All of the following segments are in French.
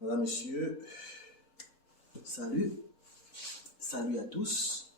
Madame, Monsieur, salut, salut à tous.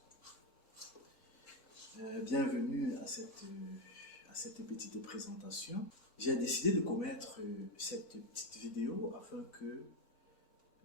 Bienvenue à cette petite présentation. J'ai décidé de commettre cette petite vidéo afin que,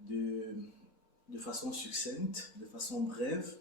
de façon succincte, de façon brève,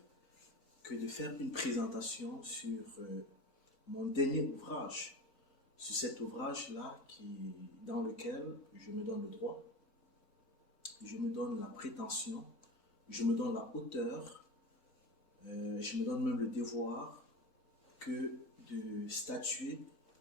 que de faire une présentation sur mon dernier ouvrage, sur cet ouvrage-là dans lequel je me donne le droit, je me donne la prétention, je me donne la hauteur, je me donne même le devoir que de statuer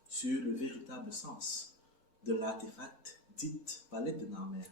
sur le véritable sens de l'artefact dite palette de Narmer.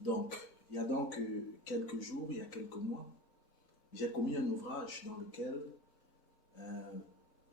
Donc, il y a donc quelques jours, il y a quelques mois, j'ai commis un ouvrage dans lequel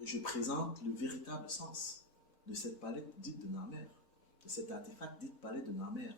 je présente le véritable sens de cette palette dite de Narmer, de cet artefact dite palette de Narmer.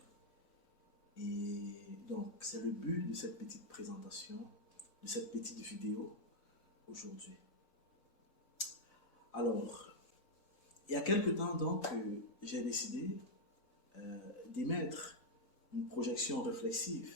Et donc, c'est le but de cette petite présentation, de cette petite vidéo aujourd'hui. Alors, il y a quelque temps, donc, j'ai décidé d'émettre une projection réflexive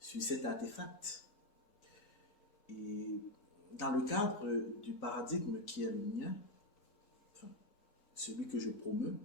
sur cet artefact. Et dans le cadre du paradigme qui est le mien, enfin, celui que je promeus,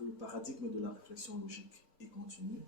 le paradigme de la réflexion logique et continue,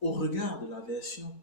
au regard de la version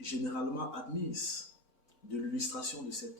généralement admise de l'illustration de cette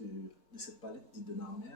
palette dite de Narmer,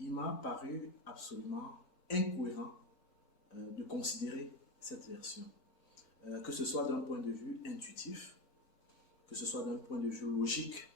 il m'a paru absolument incohérent de considérer cette version, que ce soit d'un point de vue intuitif, que ce soit d'un point de vue logique.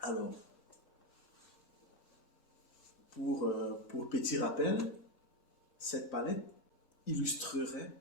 Alors, pour petit rappel, cette palette illustrerait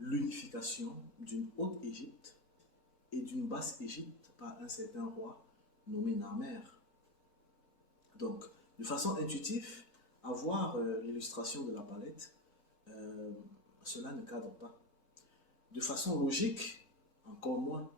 l'unification d'une Haute-Égypte et d'une Basse-Égypte par un certain roi nommé Narmer. Donc, de façon intuitive, à voir l'illustration de la palette, cela ne cadre pas. De façon logique, encore moins.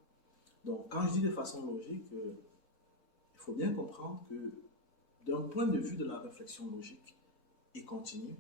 Donc, quand je dis de façon logique, il faut bien comprendre que d'un point de vue de la réflexion logique et continue,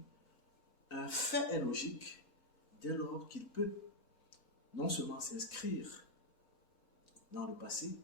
un fait est logique dès lors qu'il peut non seulement s'inscrire dans le passé,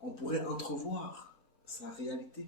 on pourrait entrevoir sa réalité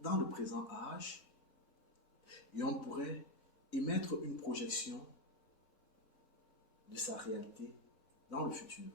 dans le présent âge et on pourrait émettre une projection de sa réalité dans le futur.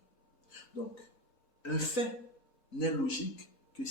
Donc, un fait n'est logique que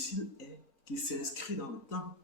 qu'il s'inscrit dans le temps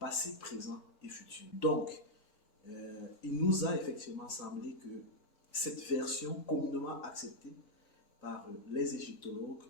passé, présent et futur. Donc, il nous a effectivement semblé que cette version communément acceptée par les égyptologues,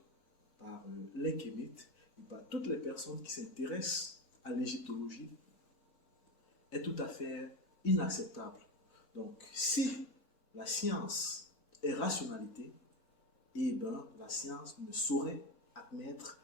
par les kémites et par toutes les personnes qui s'intéressent à l'égyptologie est tout à fait inacceptable. Donc, si la science est rationalité, eh bien, la science ne saurait admettre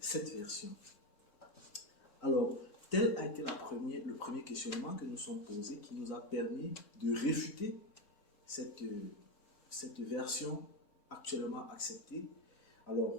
cette version. Alors, tel a été le premier questionnement que nous sommes posés, qui nous a permis de réfuter cette version actuellement acceptée. Alors,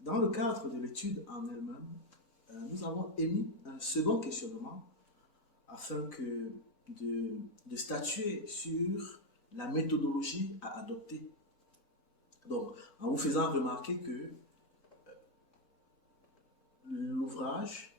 dans le cadre de l'étude en elle-même, nous avons émis un second questionnement afin de statuer sur la méthodologie à adopter. Donc, en vous faisant remarquer que l'ouvrage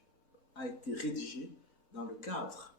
a été rédigé dans le cadre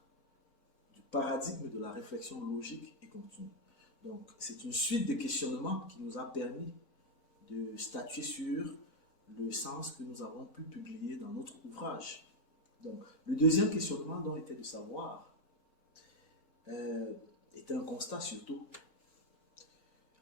du paradigme de la réflexion logique et continue. Donc, c'est une suite de questionnements qui nous a permis de statuer sur le sens que nous avons pu publier dans notre ouvrage. Donc, le deuxième questionnement dont était de savoir était un constat surtout.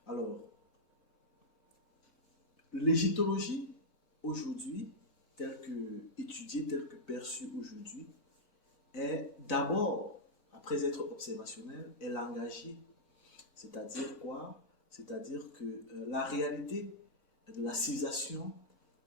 Alors, l'égyptologie aujourd'hui, telle que étudiée, telle que perçue aujourd'hui, est d'abord, après être observationnelle, est langagier. C'est-à-dire quoi? C'est-à-dire que la réalité de la civilisation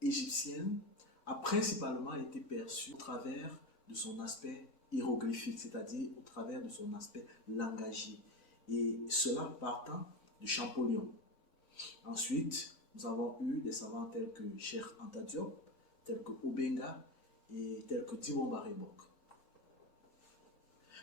égyptienne a principalement été perçue au travers de son aspect hiéroglyphique, c'est-à-dire au travers de son aspect langagier. Et cela partant de Champollion. Ensuite, nous avons eu des savants tels que Cheikh Anta Diop, tels que Obenga et tels que Dimon Baré Bok.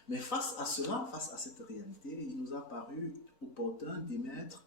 Mais face à cela, face à cette réalité, il nous a paru opportun d'émettre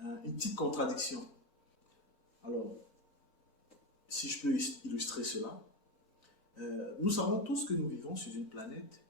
une petite contradiction. Alors, si je peux illustrer cela, nous savons tous que nous vivons sur une planète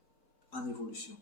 en évolution.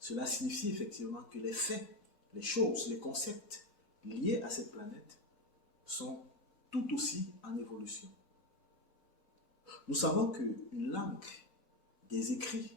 Cela signifie effectivement que les faits, les choses, les concepts liés à cette planète sont tout aussi en évolution. Nous savons qu'une langue, des écrits,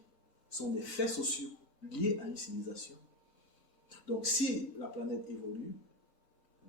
sont des faits sociaux liés à une civilisation. Donc si la planète évolue,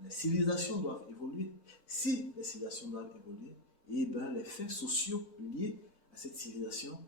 les civilisations doivent évoluer. Si les civilisations doivent évoluer, eh bien, les faits sociaux liés à cette civilisation,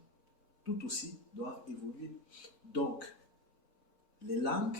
tout aussi, doivent évoluer. Donc, les langues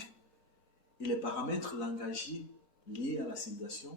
et les paramètres langagiers liés à la civilisation,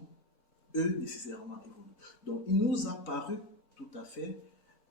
eux, nécessairement évoluent. Donc, il nous a paru tout à fait,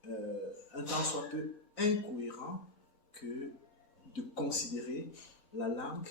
un tant soit peu incohérent que de considérer la langue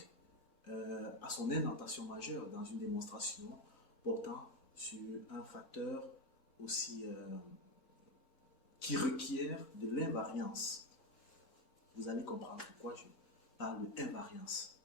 à son indentation majeure dans une démonstration portant sur un facteur aussi qui requiert de l'invariance. Vous allez comprendre pourquoi je parle d'invariance.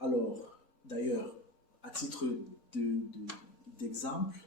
Alors, d'ailleurs, à titre d'exemple,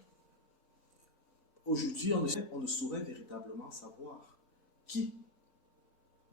aujourd'hui, on ne saurait véritablement savoir qui,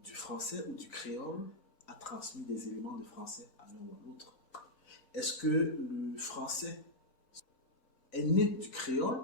du français ou du créole, a transmis des éléments de français à l'un ou à l'autre. Est-ce que le français est né du créole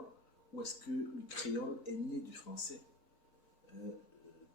ou est-ce que le créole est né du français?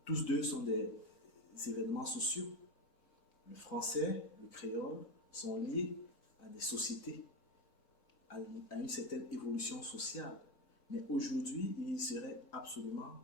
Tous deux sont des événements sociaux. Le français, le créole sont liés à des sociétés, à une certaine évolution sociale. Mais aujourd'hui, il serait absolument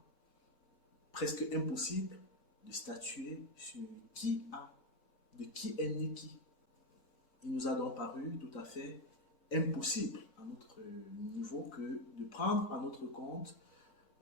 presque impossible de statuer sur de qui est né qui. Il nous a donc paru tout à fait impossible à notre niveau que de prendre à notre compte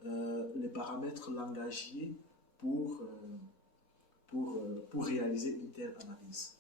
les paramètres langagiers pour réaliser une telle analyse.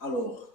Alors,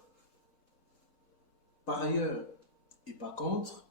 par ailleurs et par contre,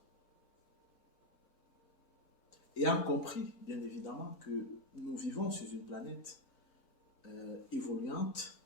ayant compris bien évidemment que nous vivons sur une planète évoluante,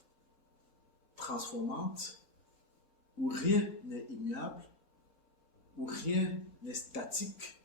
transformante, où rien n'est immuable, où rien n'est statique,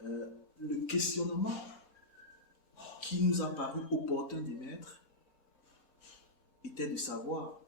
le questionnement qui nous a paru opportun d'émettre était de savoir,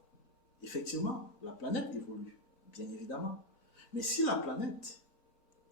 effectivement, la planète évolue, bien évidemment. Mais si la planète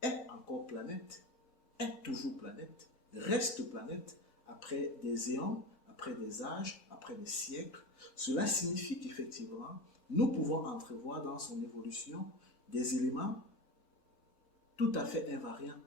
est encore planète, est toujours planète, reste planète, après des éons, après des âges, après des siècles, cela signifie qu'effectivement, nous pouvons entrevoir dans son évolution des éléments tout à fait invariants.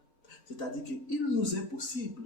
C'est-à-dire qu'il nous est possible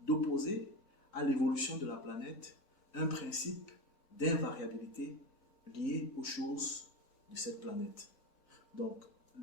d'opposer à l'évolution de la planète un principe d'invariabilité lié aux choses de cette planète. Donc,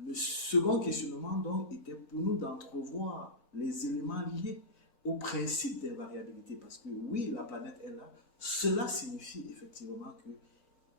le second questionnement donc, était pour nous d'entrevoir les éléments liés au principe d'invariabilité. Parce que oui, la planète est là. Cela signifie effectivement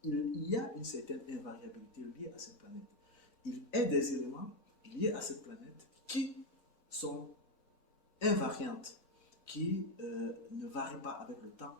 qu'il y a une certaine invariabilité liée à cette planète. Il y a des éléments liés à cette planète qui sont invariantes, qui ne varient pas avec le temps.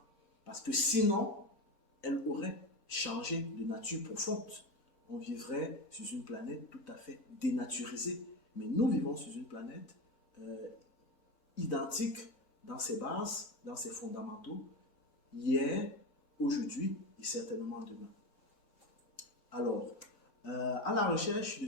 Parce que sinon, elle aurait changé de nature profonde. On vivrait sur une planète tout à fait dénaturisée. Mais nous vivons sur une planète identique dans ses bases, dans ses fondamentaux, hier, aujourd'hui et certainement demain. Alors, à la recherche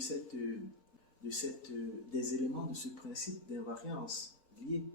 des éléments de ce principe d'invariance lié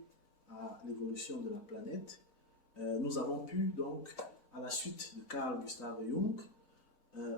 à l'évolution de la planète, nous avons pu donc, à la suite de Carl Gustav Jung,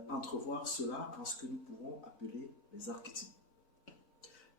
entrevoir cela en ce que nous pouvons appeler les archétypes.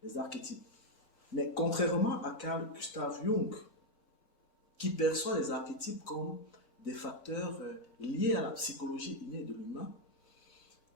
Les archétypes. Mais contrairement à Carl Gustav Jung, qui perçoit les archétypes comme des facteurs liés à la psychologie innée de l'humain,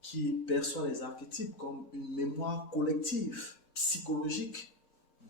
qui perçoit les archétypes comme une mémoire collective, psychologique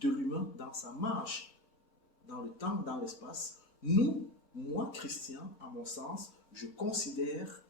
de l'humain dans sa marche, dans le temps, dans l'espace, moi, chrétien, à mon sens, je considère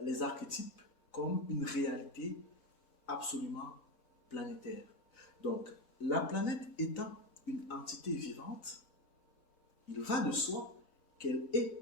les archétypes comme une réalité absolument planétaire. Donc, la planète étant une entité vivante, il va de soi qu'elle ait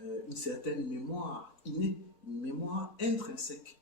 une certaine mémoire innée, une mémoire intrinsèque,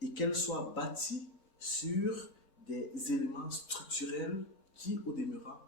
et qu'elle soit bâtie sur des éléments structurels qui, au demeurant,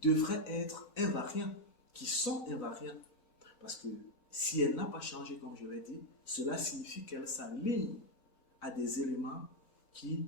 devraient être invariants, qui sont invariants. Parce que si elle n'a pas changé, comme je l'ai dit, cela signifie qu'elle s'aligne à des éléments qui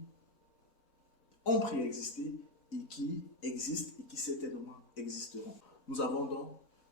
ont préexisté et qui existent et qui certainement existeront. Nous avons donc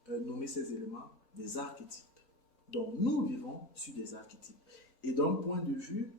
nommé ces éléments des archétypes. Donc nous vivons sur des archétypes. Et d'un point de vue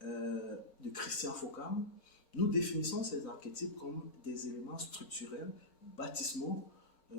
de Christian Fokam, nous définissons ces archétypes comme des éléments structurels, baptismaux,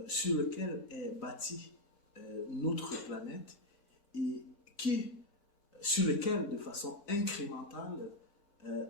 sur lesquels est bâtie notre planète et sur lesquels, de façon incrémentale,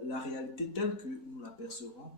la réalité telle que nous l'apercevons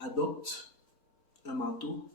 adopte un manteau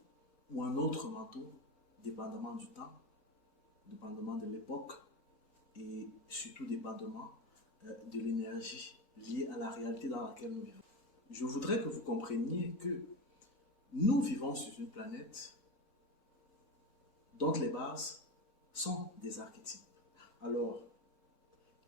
ou un autre manteau, dépendamment du temps, dépendamment de l'époque et surtout dépendamment de l'énergie liée à la réalité dans laquelle nous vivons. Je voudrais que vous compreniez que nous vivons sur une planète dont les bases sont des archétypes. Alors,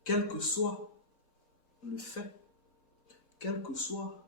quel que soit le fait, quel que soit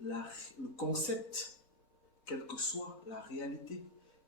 le concept, quelle que soit la réalité,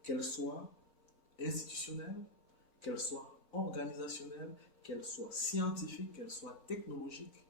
qu'elle soit institutionnelle, qu'elle soit organisationnelle, qu'elle soit scientifique, qu'elle soit technologique,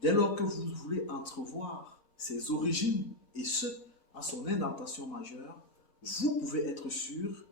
dès lors que vous voulez entrevoir ses origines et ce, à son indentation majeure, vous pouvez être sûr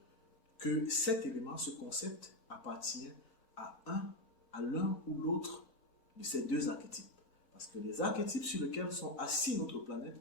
que cet élément, ce concept, appartient à l'un ou l'autre de ces deux archétypes. Parce que les archétypes sur lesquels sont assis notre planète,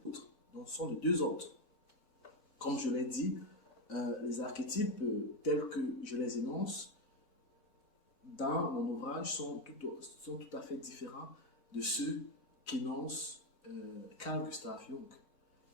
donc sont de deux ordres. Comme je l'ai dit, les archétypes tels que je les énonce dans mon ouvrage sont tout à fait différents de ceux qu'énonce Carl Gustav Jung.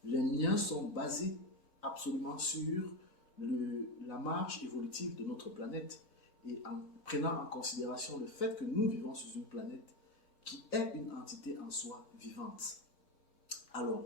Les miens sont basés absolument sur la marche évolutive de notre planète et en prenant en considération le fait que nous vivons sur une planète qui est une entité en soi vivante. Alors,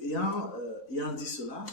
ayant dit cela,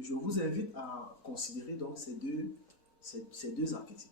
je vous invite à considérer donc ces deux archétypes.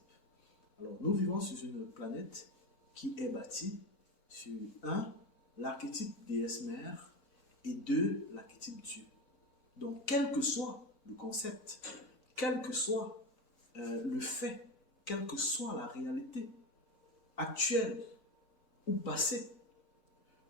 Alors, nous vivons sur une planète qui est bâtie sur l'archétype déesse mère et 2, l'archétype Dieu. Donc, quel que soit le concept, quel que soit le fait, quelle que soit la réalité actuelle ou passée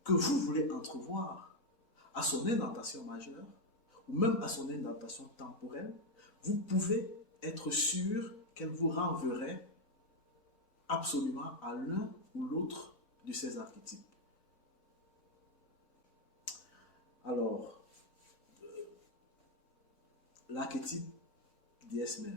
que vous voulez entrevoir à son indentation majeure ou même à son indentation temporelle, vous pouvez être sûr qu'elle vous renverrait absolument à l'un ou l'autre de ces archétypes. Alors, l'archétype déesse mère.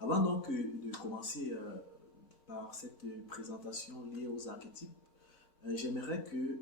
Avant donc de commencer par cette présentation liée aux archétypes, j'aimerais que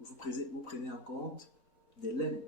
vous preniez en compte des lemmes.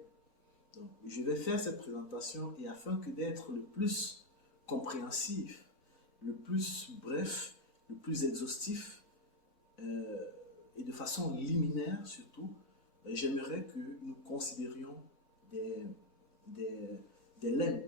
Donc, je vais faire cette présentation et afin que d'être le plus compréhensif, le plus bref, le plus exhaustif et de façon liminaire surtout, j'aimerais que nous considérions des lemmes.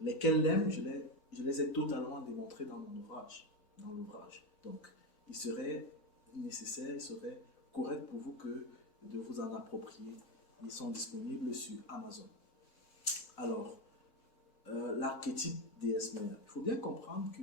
Lesquels lemmes, je les ai totalement démontrés dans l'ouvrage. Donc, il serait nécessaire, il serait correct pour vous de vous en approprier. Ils sont disponibles sur Amazon. Alors, l'archétype déesse mère. Il faut bien comprendre que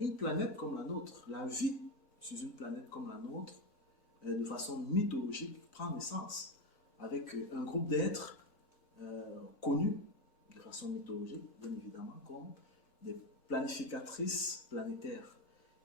une planète comme la nôtre, la vie sur une planète comme la nôtre, de façon mythologique, prend naissance avec un groupe d'êtres connus de façon mythologique, bien évidemment, comme des planificatrices planétaires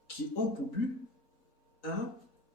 qui ont pour but,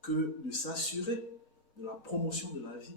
que de s'assurer de la promotion de la vie,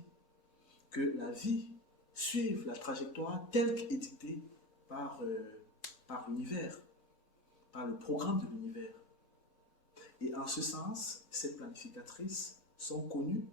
que la vie suive la trajectoire telle qu'édictée par l'univers, par le programme de l'univers. Et en ce sens, ces planificatrices sont connues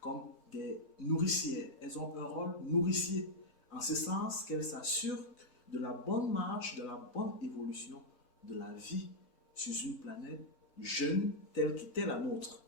comme des nourricières. Elles ont un rôle nourricier, en ce sens qu'elles s'assurent de la bonne marche, de la bonne évolution de la vie sur une planète jeune telle qu'était la nôtre.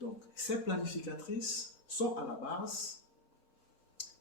Donc, ces planificatrices sont à la base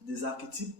des archétypes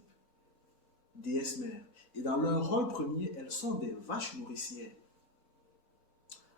déesses-mères. Et dans leur rôle premier, elles sont des vaches nourricières.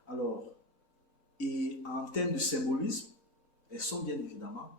Alors, et en termes de symbolisme, elles sont bien évidemment,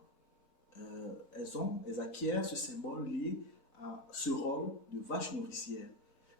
elles acquièrent ce symbole lié à ce rôle de vache nourricière.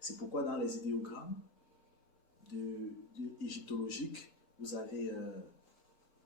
C'est pourquoi dans les idéogrammes égyptologiques, vous avez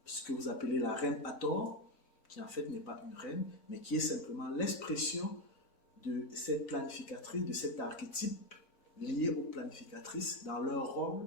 ce que vous appelez la reine Hathor, qui en fait n'est pas une reine, mais qui est simplement l'expression de cette planificatrice, de cet archétype lié aux planificatrices dans leur rôle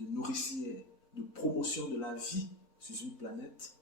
de nourricière, de promotion de la vie sur une planète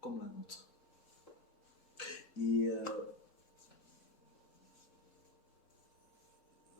comme la nôtre. Et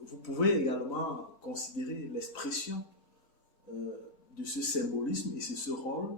vous pouvez également considérer l'expression de ce symbolisme et ce rôle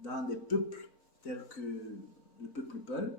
dans des peuples tels que le peuple Peul,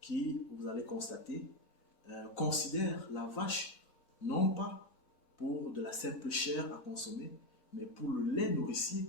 qui, vous allez constater, considère la vache non pas pour de la simple chair à consommer, mais pour le lait nourricier,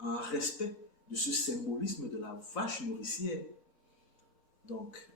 en respect de ce symbolisme de la vache nourricière. Donc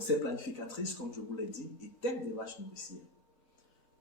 ces planificatrices, comme je vous l'ai dit, étaient des vaches nourricières.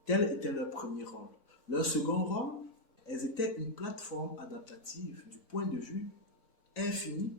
Tel était leur premier rôle. Leur second rôle, elles étaient une plateforme adaptative du point de vue infini,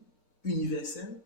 universel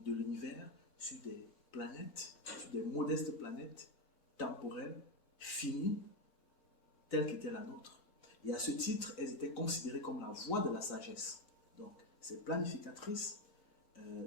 de l'univers sur des planètes, sur des modestes planètes temporelles, finies, telles qu'était la nôtre. Et à ce titre, elles étaient considérées comme la voie de la sagesse. Donc, ces planificatrices,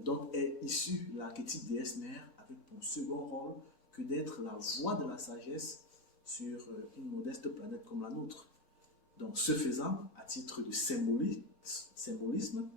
dont est issue l'archétype déesse-mère, avec pour second rôle que d'être la voie de la sagesse sur une modeste planète comme la nôtre. Donc, ce faisant, à titre de symbolisme,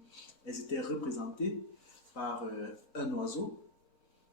elles étaient représentées par un oiseau,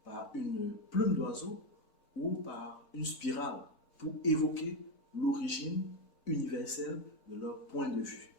par une plume d'oiseau ou par une spirale pour évoquer l'origine universelle de leur point de vue.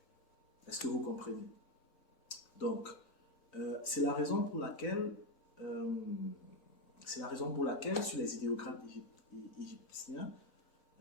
Est-ce que vous comprenez? Donc, c'est la raison pour laquelle sur les idéogrammes égyptiens,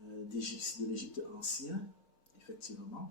de l'Égypte ancien, effectivement,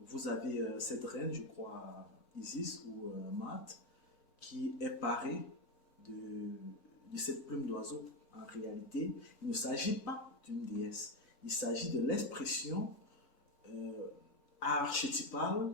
vous avez cette reine, je crois, Isis ou Maat, qui est parée de cette plume d'oiseau. En réalité, il ne s'agit pas d'une déesse, il s'agit de l'expression archétypale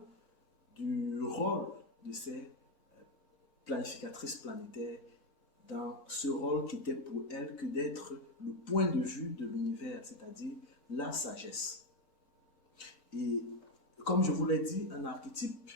du rôle de ces planificatrices planétaires dans ce rôle qui était pour elle que d'être le point de vue de l'univers, c'est-à-dire la sagesse. Et comme je vous l'ai dit, un archétype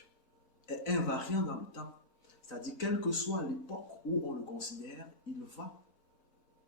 est invariant dans le temps. C'est-à-dire, quelle que soit l'époque où on le considère, il va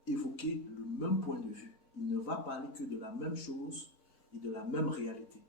évoquer le même point de vue. Il ne va parler que de la même chose et de la même réalité.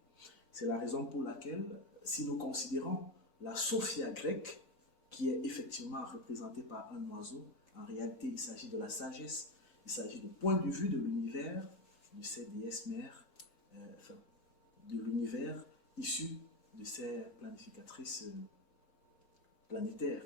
C'est la raison pour laquelle, si nous considérons la Sophia grecque, qui est effectivement représentée par un oiseau, en réalité, il s'agit de la sagesse, il s'agit du point de vue de l'univers, de ces déesses-mères, de l'univers issu de ces planificatrices planétaires,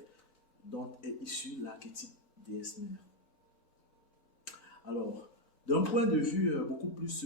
dont est issu l'archétype déesse-mère. Alors, d'un point de vue beaucoup plus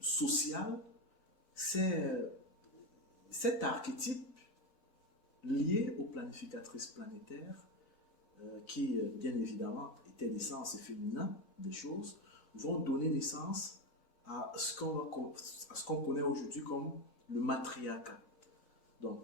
social, c'est cet archétype lié aux planificatrices planétaires, qui bien évidemment étaient des sens féminins des choses, vont donner naissance à ce qu'on connaît aujourd'hui comme le matriarcat. Donc,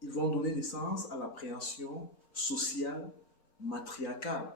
ils vont donner naissance à l'appréhension sociale matriarcale,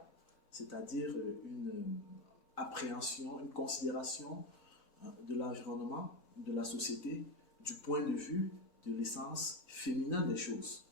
c'est-à-dire une appréhension, une considération de l'environnement, de la société, du point de vue de l'essence féminin des choses.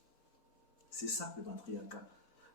C'est ça le matriarcat.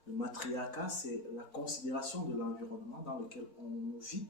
Le matriarcat, c'est la considération de l'environnement dans lequel on vit,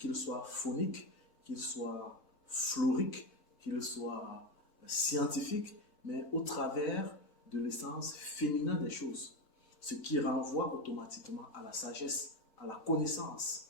qu'il soit phonique, qu'il soit florique, qu'il soit scientifique, mais au travers de l'essence féminin des choses, ce qui renvoie automatiquement à la sagesse, à la connaissance.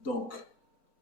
Donc,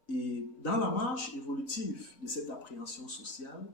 et dans la marche évolutive de cette appréhension sociale,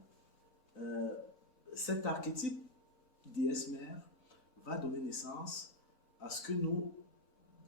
cet archétype déesse-mère va donner naissance à ce que nous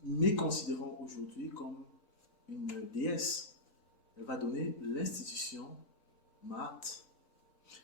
méconsidérons aujourd'hui comme une déesse. Elle va donner l'institution Maat,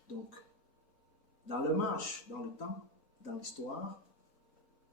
Donc, dans le marche, dans le temps, dans l'histoire,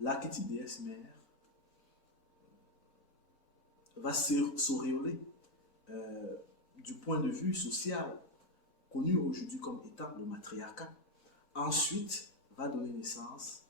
l'archétype déesse mère va s'auréoler du point de vue social, connu aujourd'hui comme étant le matriarcat. Ensuite, va donner naissance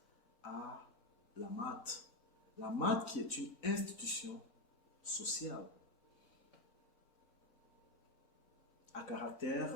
à la MAT. La MAT qui est une institution sociale à caractère,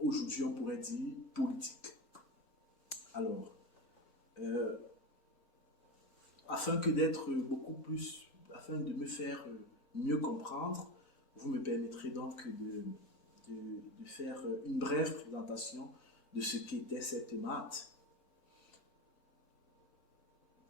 aujourd'hui on pourrait dire, politique. Alors, afin de me faire mieux comprendre, vous me permettrez donc de faire une brève présentation de ce qu'était cette MAT.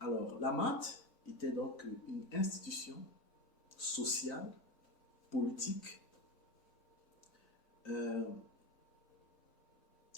Alors, la MAT était donc une institution sociale, politique,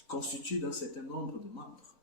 constituée d'un certain nombre de membres,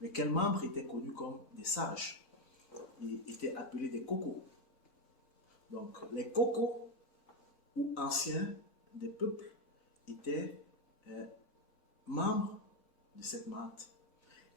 lesquels membres étaient connus comme des sages et étaient appelés des cocos. Donc, les cocos ou anciens des peuples étaient membres de cette MAT.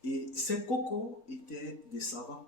Et ces cocos étaient des savants,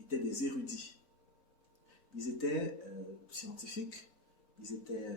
étaient des érudits. Ils étaient scientifiques, ils étaient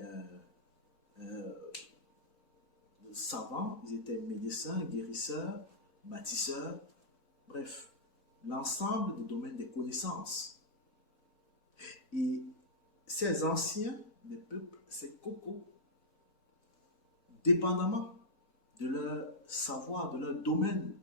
savants, ils étaient médecins, guérisseurs, bâtisseurs, bref, l'ensemble des domaines des connaissances. Et ces anciens des peuples, ces cocos, dépendamment de leur savoir, de leur domaine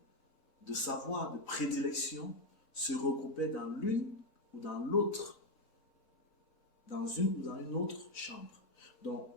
de savoir, de prédilection, se regroupaient dans l'une ou dans l'autre, dans une ou dans une autre chambre. Donc,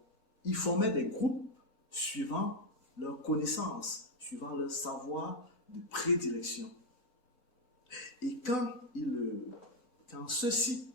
ils formaient des groupes suivant leur connaissance, suivant leur savoir de prédilection. Et quand ceux-ci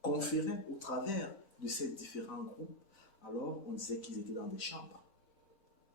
conféraient au travers de ces différents groupes, alors on disait qu'ils étaient dans des chambres.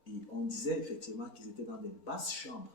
Et on disait effectivement qu'ils étaient dans des basses chambres.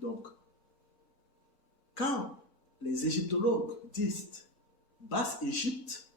Donc, quand les égyptologues disent Basse-Égypte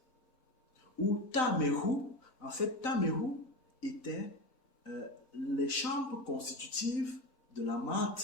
ou Tameru, en fait, Tameru était les chambres constitutives de la MAT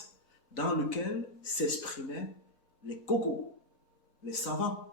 dans lesquelles s'exprimaient les cocos, les savants.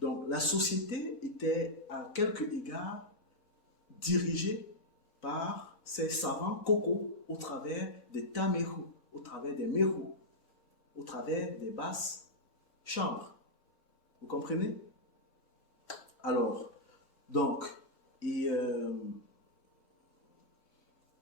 Donc, la société était à quelque égard dirigée par ces savants cocos au travers des Tameru, au travers des Meru, au travers des basses chambres. Vous comprenez? Alors, donc,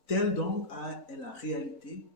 telle donc est la réalité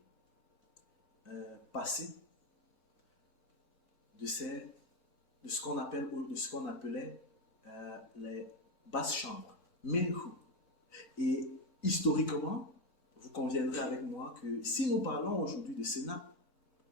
passée de ce qu'on appelait les basses chambres, Meru. Et historiquement, vous conviendrez avec moi que si nous parlons aujourd'hui de Sénat,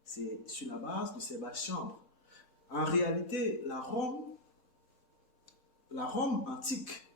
c'est sur la base de ces basses chambres. En réalité, la Rome antique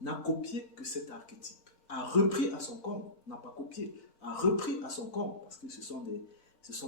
n'a copié que cet archétype, a repris à son compte, n'a pas copié, a repris à son compte, parce que ce sont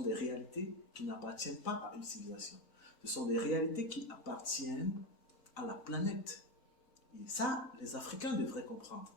des réalités qui n'appartiennent pas à une civilisation. Ce sont des réalités qui appartiennent à la planète. Et ça, les Africains devraient comprendre.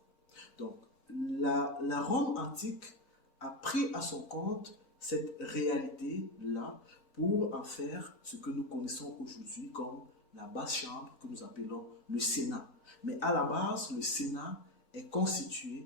Donc, la Rome antique a pris à son compte cette réalité-là pour en faire ce que nous connaissons aujourd'hui comme la basse chambre que nous appelons le Sénat. Mais à la base, le Sénat est constitué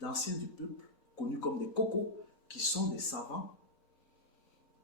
d'anciens du peuple, connus comme des cocos, qui sont des savants,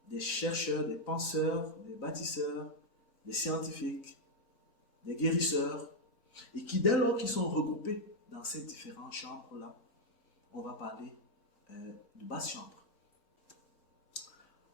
des chercheurs, des penseurs, des bâtisseurs, des scientifiques, des guérisseurs, et qui, dès lors qu'ils sont regroupés dans ces différentes chambres-là, on va parler de basse chambre.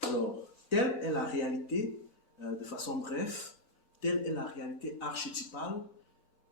Alors, telle est la réalité, de façon brève, telle est la réalité archétypale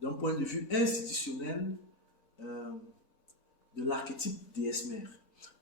d'un point de vue institutionnel de l'archétype déesse-mère,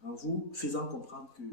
en vous faisant comprendre que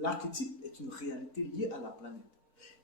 l'archétype est une réalité liée à la planète.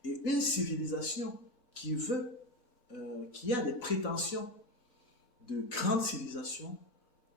Et une civilisation qui a des prétentions de grande civilisation,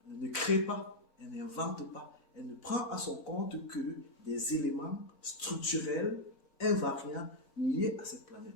ne crée pas, elle n'invente pas, elle ne prend à son compte que des éléments structurels, invariants, liés à cette planète.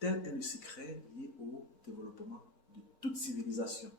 Tel est le secret lié au développement de toute civilisation.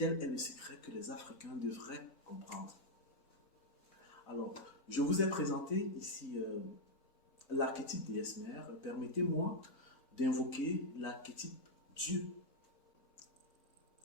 tel est le secret que les Africains devraient comprendre. Alors, je vous ai présenté ici l'archétype d'Esmer. Permettez-moi d'invoquer l'archétype Dieu.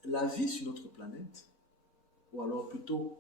La vie sur notre planète, ou alors plutôt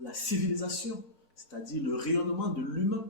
la civilisation, c'est-à-dire le rayonnement de l'humain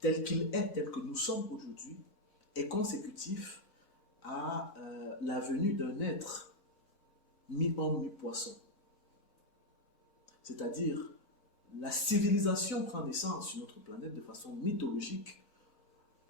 tel qu'il est, tel que nous sommes aujourd'hui, est consécutif à la venue d'un être mi-homme, mi-poisson. C'est-à-dire, la civilisation prend naissance sur notre planète de façon mythologique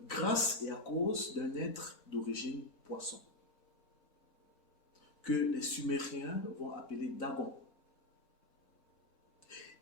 grâce et à cause d'un être d'origine poisson, que les Sumériens vont appeler Dagon,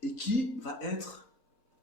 et qui va être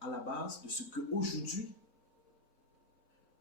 à la base de ce qu'aujourd'hui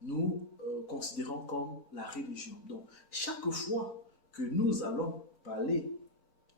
nous considérons comme la religion. Donc, chaque fois que nous allons parler,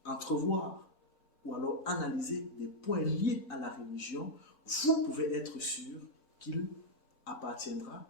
entrevoir ou alors analyser des points liés à la religion, vous pouvez être sûr qu'il appartiendra,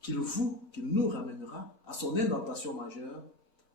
qu'il nous ramènera à son indentation majeure,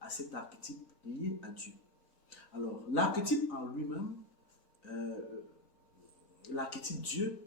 à cet archétype lié à Dieu. Alors, l'archétype en lui-même, l'archétype Dieu,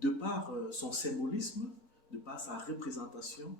de par son symbolisme, de par sa représentation,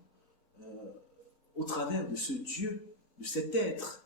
au travers de ce Dieu, de cet être,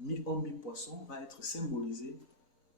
mi-homme, mi-poisson, va être symbolisé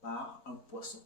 par un poisson.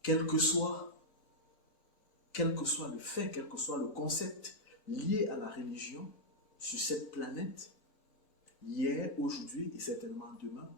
Quel que soit le fait, quel que soit le concept lié à la religion sur cette planète, hier, aujourd'hui et certainement demain,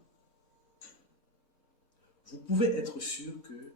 vous pouvez être sûr que,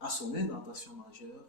à son indentation majeure,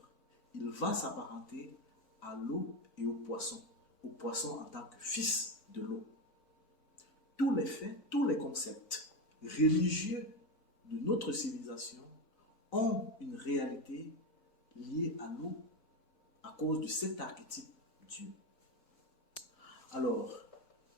il va s'apparenter à l'eau et au poisson en tant que fils de l'eau. Tous les faits, tous les concepts religieux de notre civilisation ont une réalité liée à l'eau à cause de cet archétype Dieu. Alors,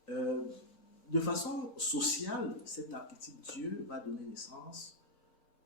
de façon sociale, cet archétype Dieu va donner naissance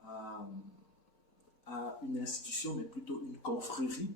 à une institution, mais plutôt une confrérie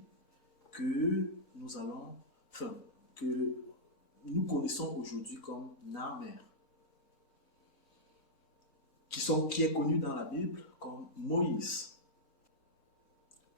que nous connaissons aujourd'hui comme Narmer, qui est connu dans la Bible comme Moïse.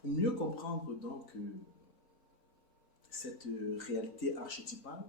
Pour mieux comprendre donc cette réalité archétypale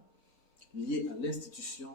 liée à l'institution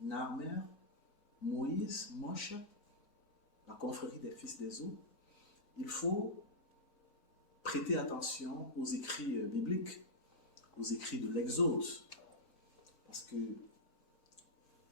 Narmer, Moïse, Moshe, la confrérie des fils des eaux, il faut prêter attention aux écrits bibliques, aux écrits de l'Exode. Parce que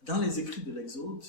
dans les écrits de l'Exode,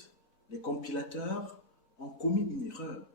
les compilateurs ont commis une erreur.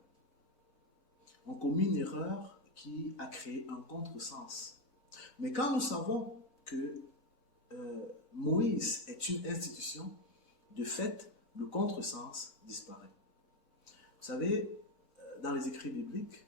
Ont commis une erreur qui a créé un contresens. Mais quand nous savons que Moïse est une institution, de fait, le contresens disparaît. Vous savez, dans les écrits bibliques,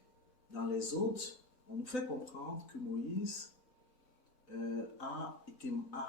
dans les autres, on nous fait comprendre que Moïse a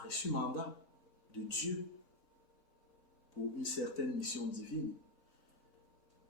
reçu mandat de Dieu pour une certaine mission divine.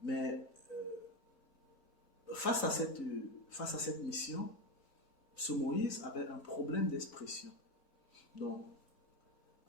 Mais face à cette mission, ce Moïse avait un problème d'expression. Donc,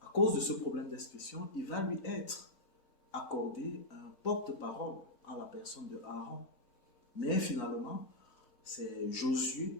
à cause de ce problème d'expression, il va lui être accordé un porte-parole à la personne de Aaron. Mais finalement, c'est Josué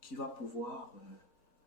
qui va pouvoir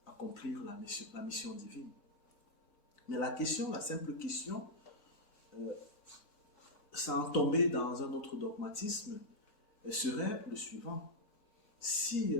accomplir la mission divine. Mais la simple question, sans tomber dans un autre dogmatisme, serait le suivant. Si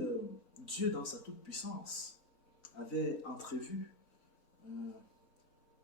Dieu, dans sa toute-puissance, avait entrevu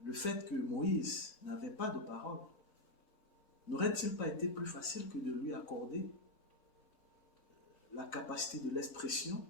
le fait que Moïse n'avait pas de parole, n'aurait-il pas été plus facile que de lui accorder la capacité de l'expression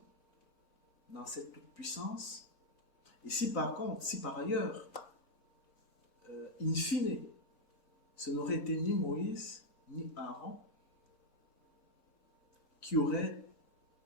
dans cette toute-puissance? Et si par ailleurs, in fine, ce n'aurait été ni Moïse, ni Aaron qui auraient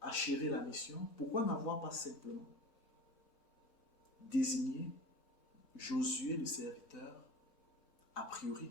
achéré la mission, pourquoi n'avoir pas simplement désigné Josué, le serviteur, a priori?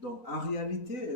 Donc, en réalité,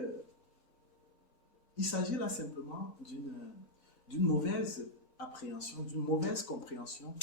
il s'agit là simplement d'une mauvaise appréhension, d'une mauvaise compréhension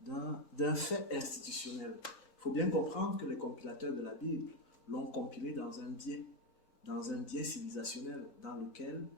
d'un fait institutionnel. Il faut bien comprendre que les compilateurs de la Bible l'ont compilé dans un biais civilisationnel dans lequel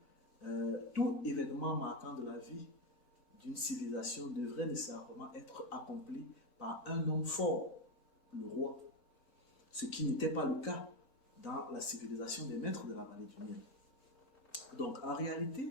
tout événement marquant de la vie d'une civilisation devrait nécessairement être accompli par un homme fort, le roi, ce qui n'était pas le cas dans la civilisation des maîtres de la vallée du Nil. Donc en réalité,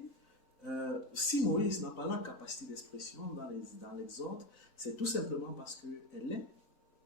si Moïse n'a pas la capacité d'expression dans l'Exode, c'est tout simplement parce qu'elle est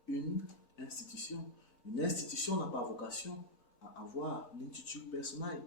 une institution. Une institution n'a pas vocation à avoir l'intuitu personnel.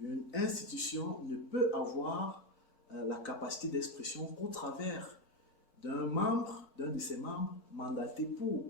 Une institution ne peut avoir la capacité d'expression qu'au travers d'un de ses membres mandaté pour.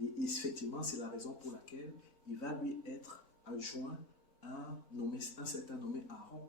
Et effectivement, c'est la raison pour laquelle il va lui être adjoint un certain nommé Aaron.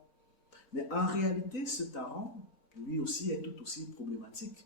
Mais en réalité, cet Aaron, lui aussi, est tout aussi problématique.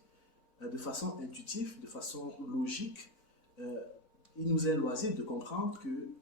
De façon intuitive, de façon logique, il nous est loisible de comprendre que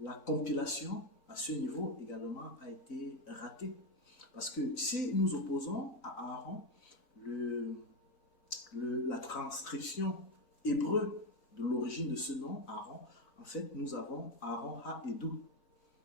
la compilation à ce niveau également a été ratée. Parce que si nous opposons à Aaron la transcription hébreu de l'origine de ce nom, Aaron, en fait, nous avons Aaron Ha-Edou,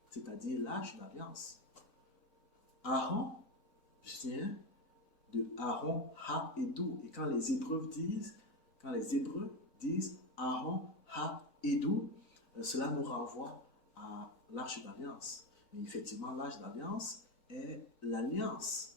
c'est-à-dire l'âge d'alliance. Aaron vient de Aaron Ha-Edou. Et quand les Hébreux disent Aaron Ha-Edou, cela nous renvoie à l'arche d'alliance. Mais effectivement, l'arche d'alliance est l'alliance.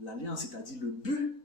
L'alliance, c'est-à-dire le but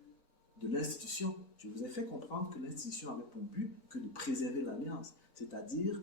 de l'institution. Je vous ai fait comprendre que l'institution avait pour but que de préserver l'alliance, c'est-à-dire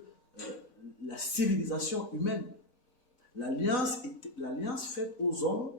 la civilisation humaine. L'alliance faite aux hommes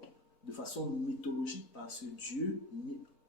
de façon mythologique par ce Dieu,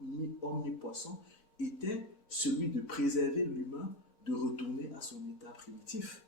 mi-homme, mi-poisson, était celui de préserver l'humain, de retourner à son état primitif.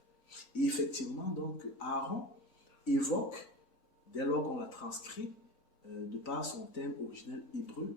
Et effectivement, donc, Aaron évoque, dès lors qu'on l'a transcrit, de par son thème originel hébreu,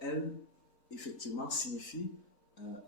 elle, effectivement, signifie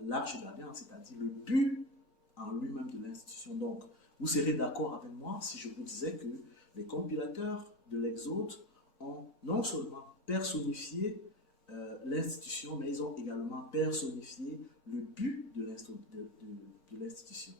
l'arche de l'alliance, c'est-à-dire le but en lui-même de l'institution. Donc, vous serez d'accord avec moi si je vous disais que les compilateurs de l'Exode ont non seulement personnifié l'institution, mais ils ont également personnifié le but de l'institution.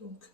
Donc,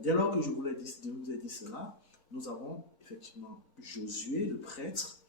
dès lors que je vous ai dit cela, nous avons effectivement Josué, le prêtre,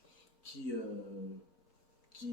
qui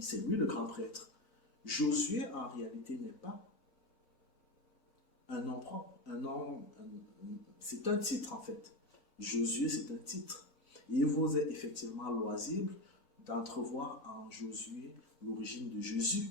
c'est lui le grand prêtre. Josué, en réalité, n'est pas un nom propre. C'est un titre, en fait. Josué, c'est un titre. Et il vous est effectivement loisible d'entrevoir en Josué l'origine de Jésus.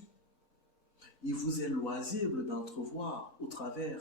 Il vous est loisible d'entrevoir au travers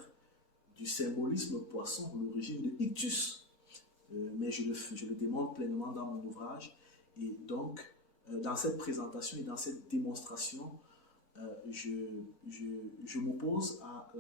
du symbolisme poisson l'origine de Ictus. Mais je le démontre pleinement dans mon ouvrage. Et donc, dans cette présentation et dans cette démonstration, je m'oppose à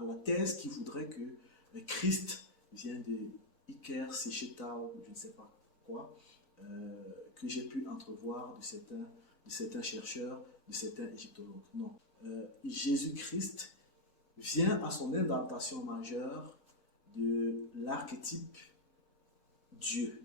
la thèse qui voudrait que Christ vient de Iker Sechetao, je ne sais pas quoi, que j'ai pu entrevoir de certains chercheurs, de certains égyptologues. Non. Jésus-Christ vient à son indentation majeure de l'archétype Dieu.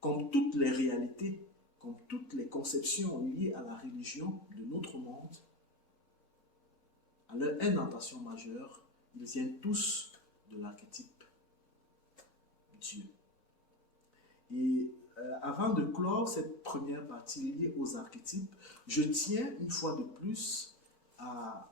Comme toutes les réalités, comme toutes les conceptions liées à la religion de notre monde, à leur indentation majeure, ils viennent tous de l'archétype Dieu. Et avant de clore cette première partie liée aux archétypes, je tiens une fois de plus à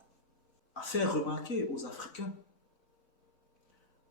faire remarquer aux Africains,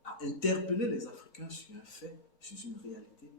à interpeller les Africains sur un fait, sur une réalité.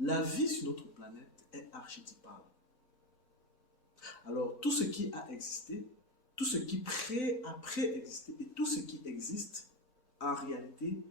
La vie sur notre planète est archétypale. Alors, tout ce qui a existé, tout ce qui a préexisté et tout ce qui existe, en réalité,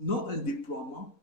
n'ont un déploiement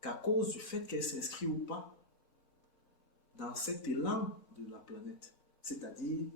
qu'à cause du fait qu'elle s'inscrit ou pas dans cet élan de la planète, c'est-à-dire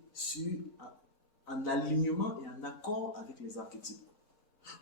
en alignement et en accord avec les archétypes.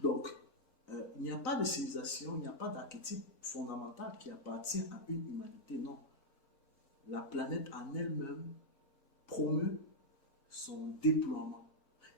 Donc, il n'y a pas de civilisation, il n'y a pas d'archétype fondamental qui appartient à une humanité, non. La planète en elle-même promeut son déploiement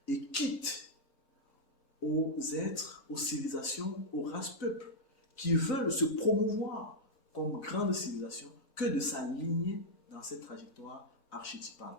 et quitte aux êtres, aux civilisations, aux races peuples qui veulent se promouvoir comme grande civilisation que de s'aligner dans cette trajectoire archétypale.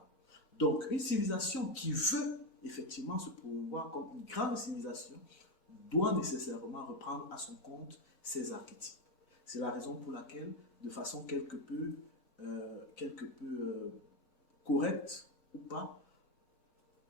Donc, une civilisation qui veut effectivement se promouvoir comme une grande civilisation doit nécessairement reprendre à son compte ses archétypes. C'est la raison pour laquelle, de façon quelque peu correcte ou pas,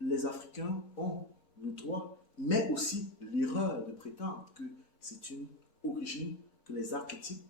les Africains ont le droit, mais aussi l'erreur de prétendre que c'est une origine, que les archétypes,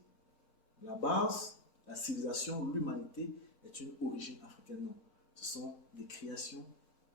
la base, la civilisation, l'humanité est une origine africaine. Non, ce sont des créations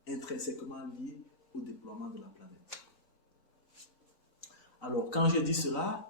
intrinsèquement liées au déploiement de la planète. Alors, quand j'ai dit cela,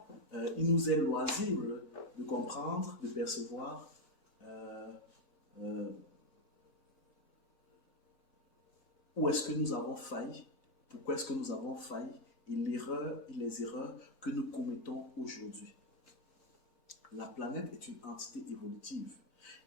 il nous est loisible de comprendre, de percevoir où est-ce que nous avons failli, pourquoi est-ce que nous avons failli, et les erreurs que nous commettons aujourd'hui. La planète est une entité évolutive.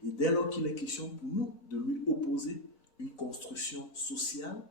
Et dès lors qu'il est question pour nous de lui opposer une construction sociale,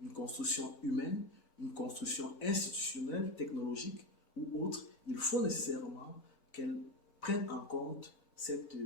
une construction humaine, une construction institutionnelle, technologique ou autre, il faut nécessairement qu'elle prenne en compte cette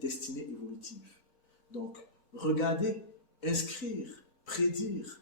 destinée évolutive. Donc, regarder, inscrire, prédire,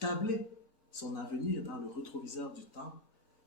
tabler son avenir dans le rétroviseur du temps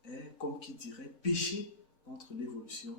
est, comme qui dirait, pécher contre l'évolution,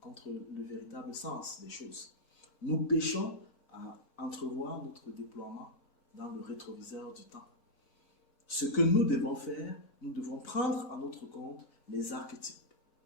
contre le véritable sens des choses. Nous péchons à entrevoir notre déploiement dans le rétroviseur du temps. Ce que nous devons faire, nous devons prendre à notre compte les archétypes,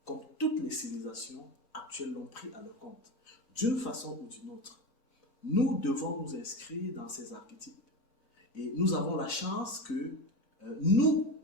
comme toutes les civilisations actuelles l'ont pris à leur compte, d'une façon ou d'une autre. Nous devons nous inscrire dans ces archétypes. Et nous avons la chance que nous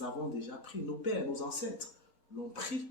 avons déjà pris, nos pères, nos ancêtres l'ont pris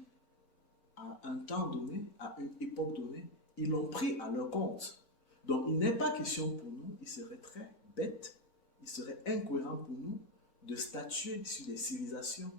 à un temps donné, à une époque donnée, ils l'ont pris à leur compte. Donc il n'est pas question pour nous, il serait très bête, il serait incohérent pour nous de statuer sur les civilisations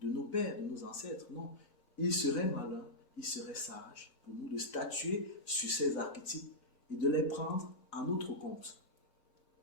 de nos pères, de nos ancêtres. Non, il serait malin, il serait sage pour nous de statuer sur ces archétypes et de les prendre à notre compte.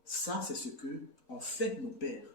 Ça, c'est ce que ont fait nos pères.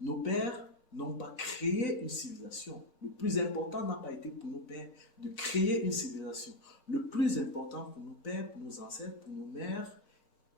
Nos pères n'ont pas créé une civilisation. Le plus important n'a pas été pour nos pères de créer une civilisation. Le plus important pour nos pères, pour nos ancêtres, pour nos mères,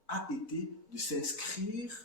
a été de s'inscrire,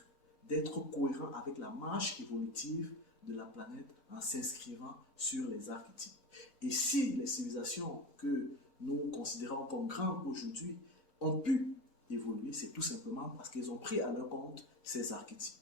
d'être cohérent avec la marche évolutive de la planète en s'inscrivant sur les archétypes. Et si les civilisations que nous considérons comme grandes aujourd'hui ont pu évoluer, c'est tout simplement parce qu'ils ont pris à leur compte ces archétypes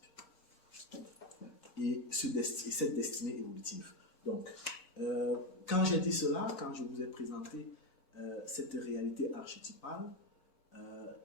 et cette destinée évolutive. Donc, quand j'ai dit cela, quand je vous ai présenté cette réalité archétypale,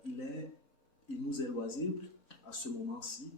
il nous est loisible à ce moment-ci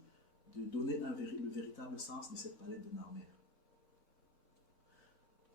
de donner le véritable sens de cette palette de Narmer.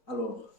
Alors,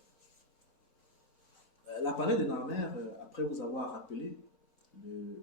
la palette de Narmer, après vous avoir rappelé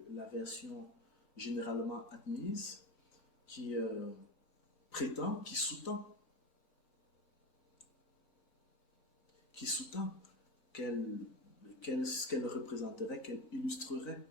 la version généralement admise, qui prétend, qui sous-tend qu'elle représenterait, qu'elle illustrerait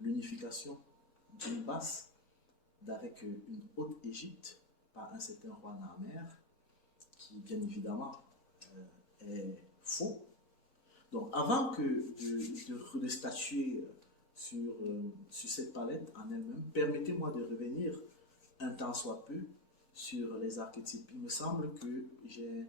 l'unification d'une basse avec une haute Égypte par un certain roi Narmer, qui bien évidemment est faux. Donc avant de statuer sur cette palette en elle-même, permettez-moi de revenir un tant soit peu sur les archétypes. Il me semble que j'ai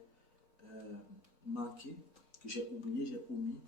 manqué, que j'ai oublié, j'ai omis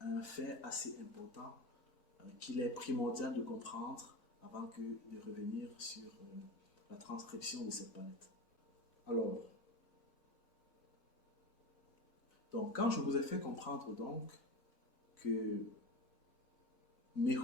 un fait assez important qu'il est primordial de comprendre avant de revenir sur la transcription de cette palette. Alors, donc quand je vous ai fait comprendre donc que Mehu,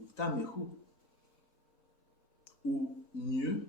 ou Tamehu, ou mieux,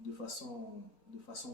de façon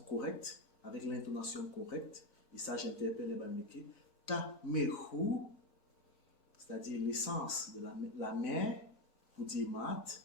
correcte, avec l'intonation correcte, et ça j'interpelle les Bamileke, Tamehu, c'est-à-dire l'essence de la mer, vous dit mat.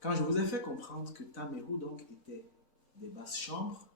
Quand je vous ai fait comprendre que Tamehu donc était des basses chambres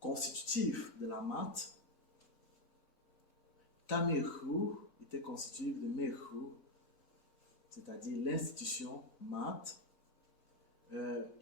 constitutives de la mat, Tamehu était constitutive de Mehu, c'est-à-dire l'institution mat.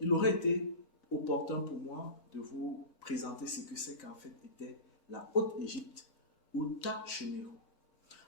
Il aurait été opportun pour moi de vous présenter ce que c'est qu'en fait était la Haute-Égypte ou Tachmehu.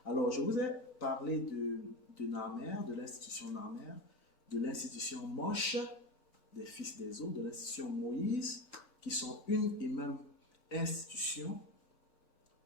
Alors, je vous ai parlé de Narmer, de l'institution Narmer, de l'institution Moshe, des fils des eaux, de l'institution Moïse, qui sont une et même institution.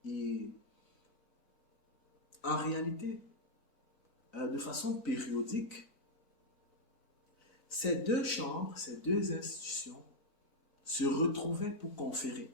Et en réalité, de façon périodique, ces deux chambres, ces deux institutions se retrouvaient pour conférer.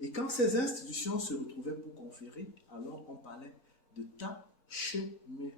Et quand ces institutions se retrouvaient pour conférer, alors on parlait de Tashmehu.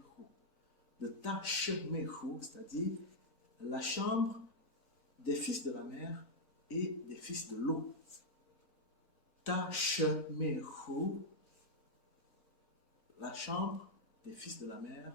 De Tashmehu, c'est-à-dire la chambre des fils de la mer et des fils de l'eau. Tashmehu, la chambre des fils de la mer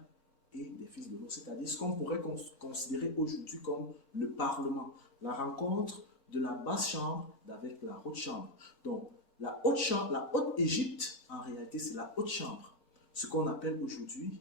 et des fils de l'eau, c'est-à-dire ce qu'on pourrait considérer aujourd'hui comme le Parlement, la rencontre de la basse chambre avec la haute chambre. Donc, la haute Égypte, en réalité, c'est la haute chambre, ce qu'on appelle aujourd'hui,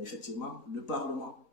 effectivement, le Parlement,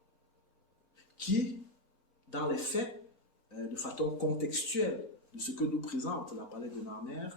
qui, dans les faits, de façon contextuelle de ce que nous présente la palette de Narmer,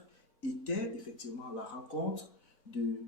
était effectivement la rencontre de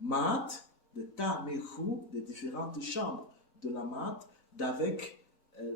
Maat, de Tamehu, des différentes chambres de la Maat, d'avec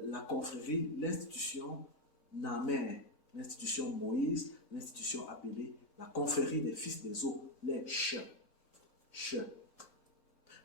la confrérie, l'institution Narmer, l'institution Moïse, l'institution appelée la confrérie des fils des eaux, les Che.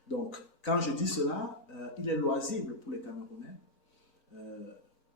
Donc, quand je dis cela, il est loisible pour les Camerounais,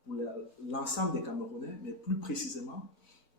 pour l'ensemble des Camerounais, mais plus précisément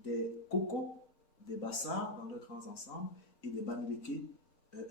des Koko, des Bassars dans leurs grands ensembles et des Bamileke,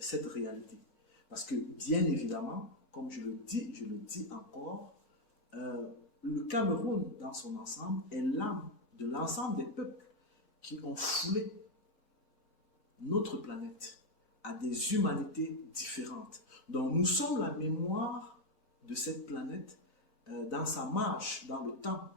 cette réalité. Parce que, bien évidemment, comme je le dis encore, le Cameroun dans son ensemble est l'âme de l'ensemble des peuples qui ont foulé notre planète à des humanités différentes. Donc nous sommes la mémoire de cette planète dans sa marche, dans le temps.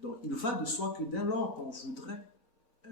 Donc il va de soi que dès lors qu'on voudrait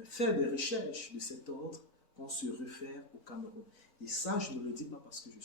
faire des recherches de cet ordre, qu'on se réfère au Cameroun. Et ça, je ne le dis pas parce que je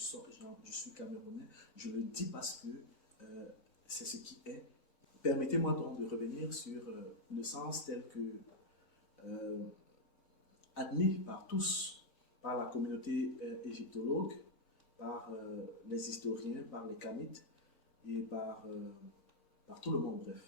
suis camerounais, je le dis parce que c'est ce qui est. Permettez-moi donc de revenir sur le sens tel que admis par tous, par la communauté égyptologue, par les historiens, par les Kamites et par tout le monde, bref.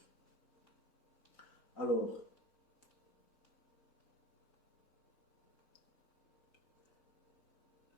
Alors,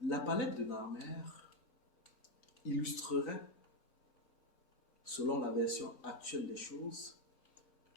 la palette de Narmer illustrerait, selon la version actuelle des choses,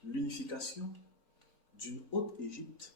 l'unification d'une haute Égypte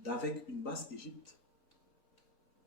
d'avec une basse Égypte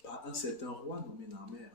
par un certain roi nommé Narmer.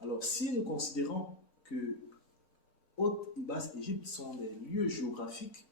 Alors, si nous considérons que haute et basse Égypte sont des lieux géographiques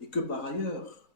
et que par ailleurs,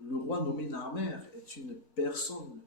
le roi nommé Narmer est une personne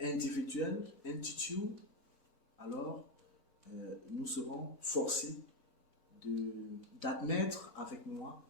individuelle, intitule, alors nous serons forcés d'admettre avec moi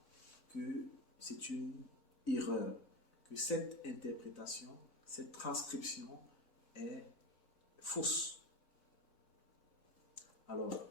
que c'est une erreur, que cette interprétation, cette transcription est fausse. Alors,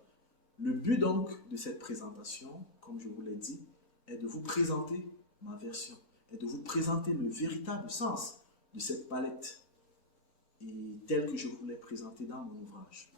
le but donc de cette présentation, comme je vous l'ai dit, est de vous présenter ma version, est de vous présenter le véritable sens de cette palette, et tel que je vous l'ai présenté dans mon ouvrage.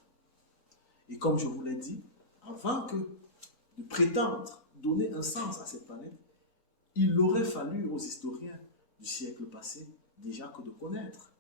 Et comme je vous l'ai dit, avant de prétendre donner un sens à cette palette, il aurait fallu aux historiens du siècle passé déjà que de connaître,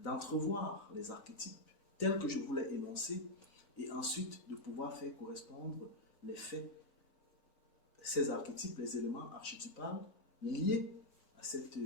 d'entrevoir les archétypes tels que je vous l'ai énoncés, et ensuite de pouvoir faire correspondre les faits, ces archétypes, les éléments archétypaux liés à cette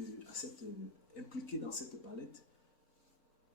impliqués dans cette palette,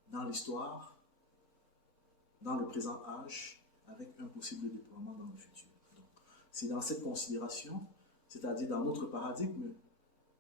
dans l'histoire, dans le présent âge, avec un possible déploiement dans le futur. C'est dans cette considération, c'est-à-dire dans notre paradigme,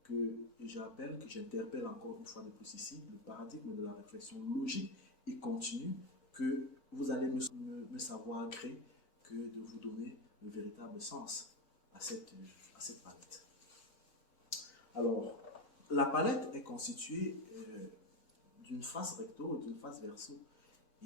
que j'appelle, que j'interpelle encore une fois de plus ici, le paradigme de la réflexion logique et continue, que vous allez me savoir gré que de vous donner le véritable sens à cette palette. Alors, la palette est constituée d'une face recto et d'une face verso,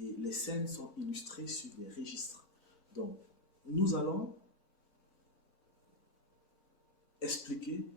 et les scènes sont illustrées sur des registres. Donc, nous allons expliquer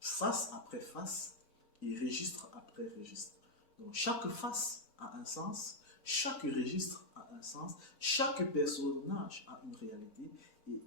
face après face et registre après registre. Donc chaque face a un sens, chaque registre a un sens, chaque personnage a une réalité et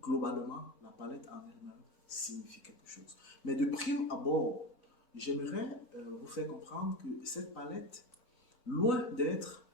globalement, la palette en elle-même signifie quelque chose. Mais de prime abord, j'aimerais vous faire comprendre que cette palette, loin d'être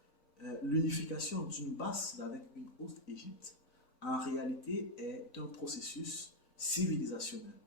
l'unification d'une basse avec une haute Égypte, en réalité est un processus civilisationnel.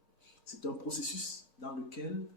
C'est un processus dans lequel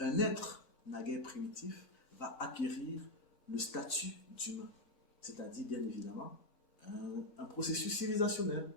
un être naguère primitif va acquérir le statut d'humain, c'est-à-dire bien évidemment un processus civilisationnel,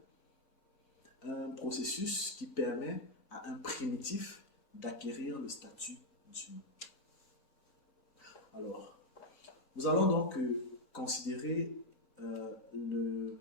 un processus qui permet à un primitif d'acquérir le statut d'humain. Alors, nous allons donc considérer le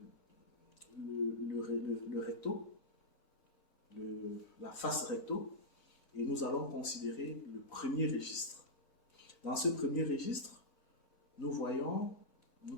recto, la face recto, et nous allons considérer le premier registre. Dans ce premier registre, nous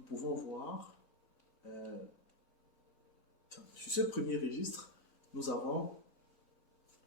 pouvons voir, sur ce premier registre, nous avons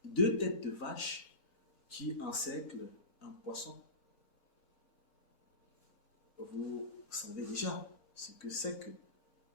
deux têtes de vache qui encerclent un poisson. Vous savez déjà ce que c'est que,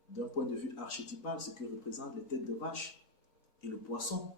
d'un point de vue archétypal, ce que représentent les têtes de vache et le poisson.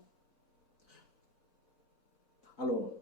Alors,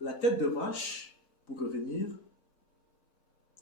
la tête de vache, pour revenir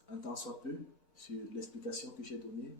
un tant soit peu sur l'explication que j'ai donnée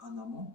en amont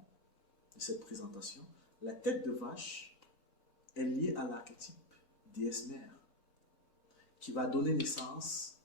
de cette présentation, la tête de vache est liée à l'archétype déesse-mère qui va donner naissance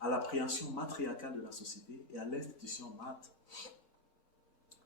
à l'appréhension matriarcale de la société et à l'institution mat.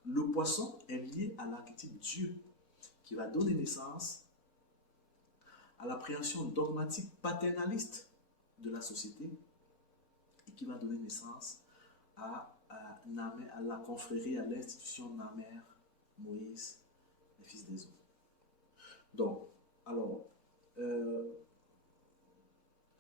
Le poisson est lié à l'archétype Dieu qui va donner naissance à l'appréhension dogmatique paternaliste de la société et qui va donner naissance à la confrérie, à l'institution Namer, Moïse, les fils des eaux. Donc, alors,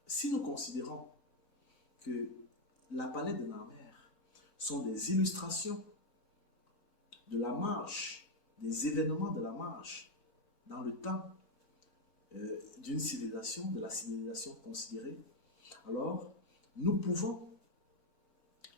si nous considérons que la palette de Namer sont des illustrations de la marche, des événements de la marche dans le temps d'une civilisation, de la civilisation considérée, alors nous pouvons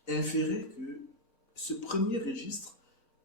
inférer que ce premier registre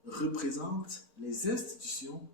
représente les institutions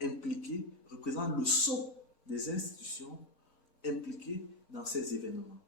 impliquées, représente le sceau des institutions impliquées dans ces événements.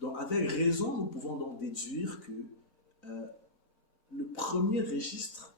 Donc, avec raison, nous pouvons donc déduire que le premier registre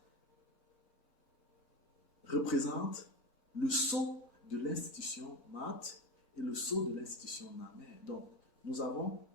représente le sceau de l'institution Mat et le sceau de l'institution Namer. Donc, nous avons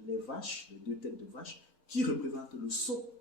les vaches, les deux têtes de vache, qui représentent le sceau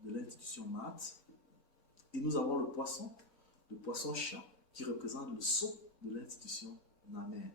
de l'institution Mat, et nous avons le poisson-chat, qui représente le sceau de l'institution Namer.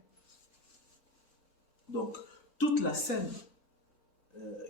Donc, toute la scène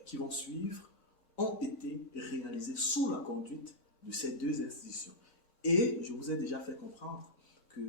qui vont suivre ont été réalisées sous la conduite de ces deux institutions. Et je vous ai déjà fait comprendre que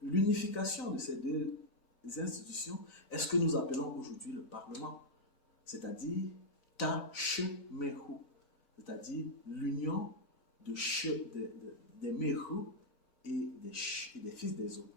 l'unification de ces deux institutions est ce que nous appelons aujourd'hui le Parlement, c'est-à-dire Ta-She-Mehu, c'est-à-dire l'union des Mehu et des fils des eaux.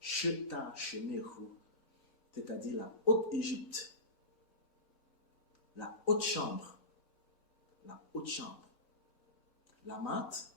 She-Ta-She-Mehu, c'est-à-dire la haute Égypte, la haute chambre, la Mat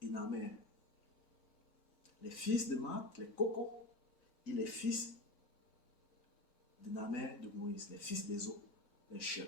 et Namer. Les fils de Mat, les Cocos, et les fils de Namer, de Moïse, les fils des eaux, les chiens.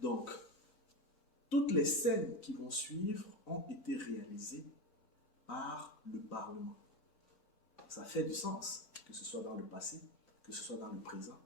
Donc, toutes les scènes qui vont suivre ont été réalisées par le Parlement. Ça fait du sens, que ce soit dans le passé, que ce soit dans le présent.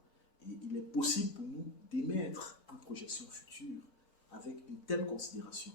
Et il est possible pour nous d'émettre une projection future avec une telle considération.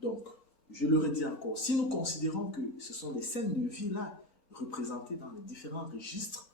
Donc, je le redis encore, si nous considérons que ce sont les scènes de vie là représentées dans les différents registres,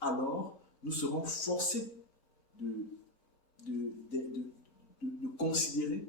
alors nous serons forcés de considérer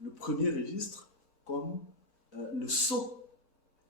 le premier registre comme le sceau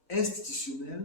institutionnel,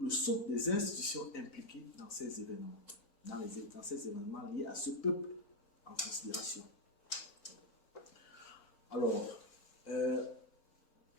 le sceau des institutions impliquées dans ces événements, dans ces événements liés à ce peuple en considération. Alors,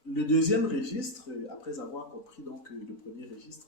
Le deuxième registre, après avoir compris donc que le premier registre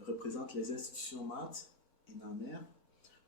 représente les institutions maths et NAMER,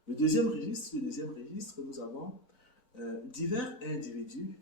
le deuxième registre, nous avons divers individus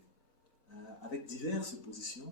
avec diverses positions,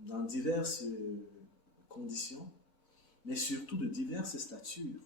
dans diverses conditions, mais surtout de diverses statures.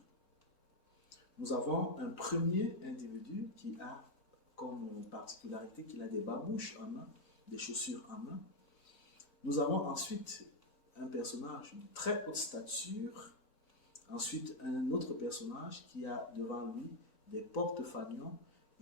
Nous avons un premier individu qui a comme particularité qu'il a des babouches en main, des chaussures en main. Nous avons ensuite un personnage de très haute stature, ensuite un autre personnage qui a devant lui des porte-fanions,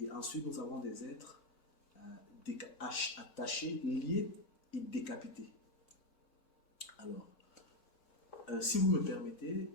et ensuite nous avons des êtres attachés, liés et décapités. Alors, si vous me permettez,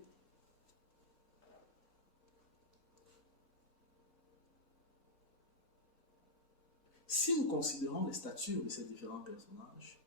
si nous considérons les statures de ces différents personnages,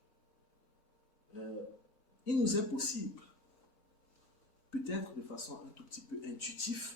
il nous est possible, peut-être de façon un tout petit peu intuitive,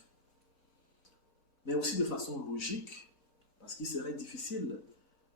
mais aussi de façon logique, parce qu'il serait difficile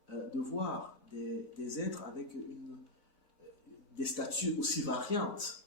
de voir des êtres avec des statures aussi variantes.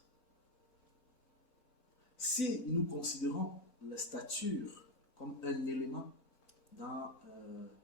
Si nous considérons la stature comme un élément dans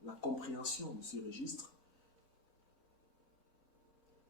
la compréhension de ce registre,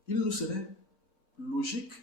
il nous serait logique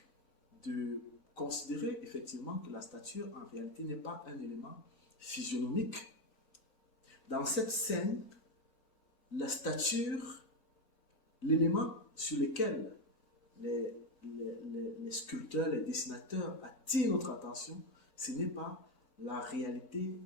de considérer effectivement que la stature en réalité n'est pas un élément physionomique. Dans cette scène, la stature, l'élément sur lequel les sculpteurs, les dessinateurs attirent notre attention, ce n'est pas la réalité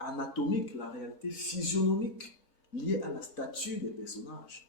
anatomique, la réalité physionomique liée à la stature des personnages,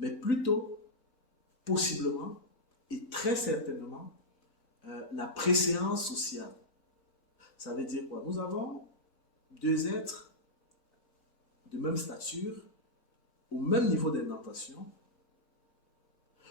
mais plutôt, possiblement et très certainement, la préséance sociale. Ça veut dire quoi? Nous avons deux êtres de même stature, au même niveau d'indentation.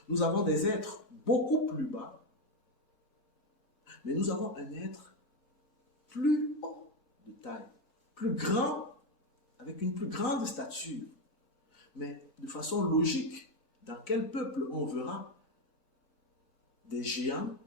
Nous avons des êtres beaucoup plus bas, mais nous avons un être plus haut de taille, plus grand, avec une plus grande stature. Mais de façon logique, dans quel peuple on verra des géants,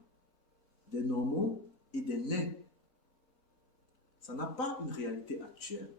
des normaux et des nains? Ça n'a pas une réalité actuelle.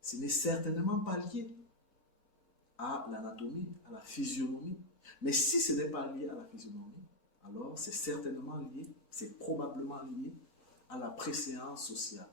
Ce n'est certainement pas lié à l'anatomie, à la physionomie. Mais si ce n'est pas lié à la physionomie, alors c'est certainement lié, c'est probablement lié à la préséance sociale.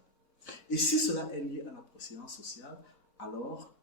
Et si cela est lié à la préséance sociale, alors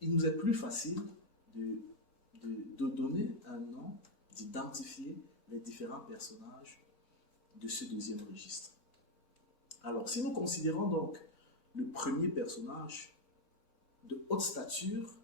il nous est plus facile de donner un nom, d'identifier les différents personnages de ce deuxième registre. Alors, si nous considérons donc le premier personnage de haute stature,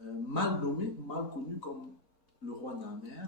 mal nommé, mal connu comme le roi Namer,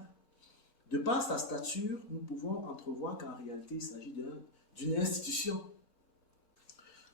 de par sa stature, nous pouvons entrevoir qu'en réalité, il s'agit d'une institution.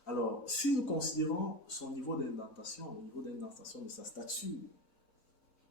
Alors, si nous considérons son niveau d'indentation, le niveau d'indentation de sa stature,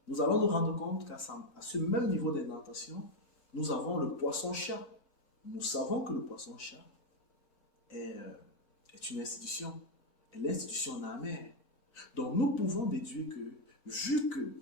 nous allons nous rendre compte qu'à ce même niveau d'indentation, nous avons le poisson-chat. Nous savons que le poisson-chat est une institution, est l'institution Namer. Donc, nous pouvons déduire que, vu que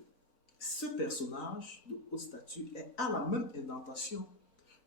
ce personnage de haute stature est à la même indentation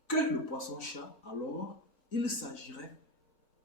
que le poisson-chat, alors il s'agirait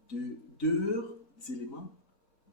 de deux éléments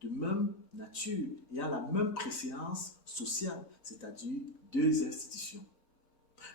de même nature et à la même préséance sociale, c'est-à-dire deux institutions.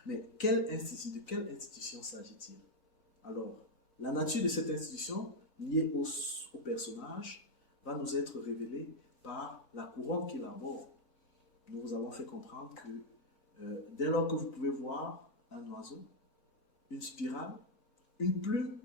Mais de quelle institution s'agit-il? Alors, la nature de cette institution, liée au personnage, va nous être révélée par la couronne qu'il arbore. Nous vous avons fait comprendre que dès lors que vous pouvez voir un oiseau, une spirale, une plume,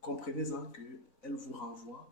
comprenez-en qu'elle vous renvoie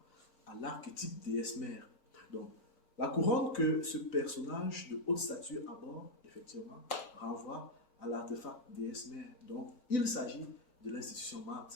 à l'archétype déesse mère. Donc, la couronne que ce personnage de haute stature arbore, effectivement, renvoie à l'artefact déesse mère. Donc, il s'agit de l'institution Maat.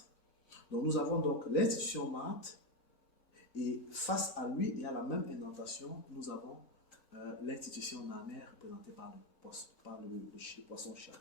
Donc, nous avons donc l'institution Maat, et face à lui et à la même indentation, nous avons l'institution Namer représentée par le poisson-chat.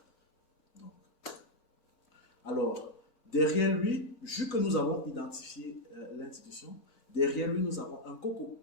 Alors, derrière lui, vu que nous avons identifié l'institution, derrière lui, nous avons un coco,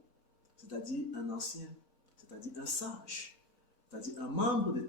c'est-à-dire un ancien, c'est-à-dire un sage, c'est-à-dire un membre de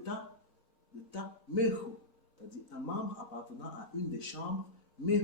ta mehu, c'est-à-dire un membre appartenant à une des chambres mehu.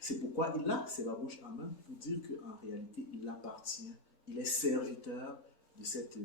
C'est pourquoi il a ses babouches à main pour dire qu'en réalité, il appartient, il est serviteur de cette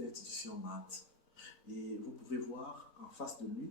institution mat. Et vous pouvez voir en face de lui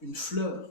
une fleur,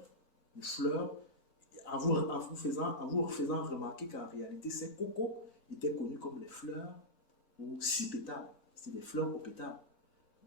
en vous faisant remarquer qu'en réalité, ces cocos étaient connus comme les fleurs aux 6 pétales. C'est des fleurs aux pétales.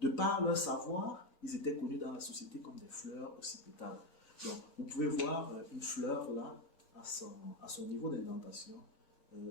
De par leur savoir, ils étaient connus dans la société comme des fleurs aux 6 pétales. Donc, vous pouvez voir une fleur là, à son niveau d'indentation,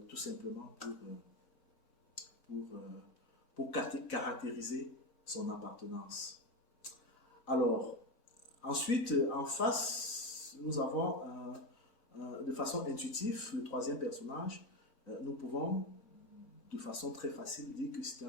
tout simplement pour caractériser son appartenance. Alors, ensuite, en face, nous avons de façon intuitive le troisième personnage. Nous pouvons, de façon très facile, dire que c'est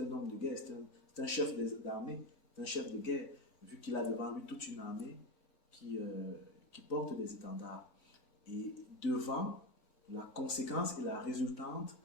un homme de guerre, c'est un chef d'armée, c'est un chef de guerre, vu qu'il a devant lui toute une armée qui porte des étendards. Et devant la conséquence et la résultante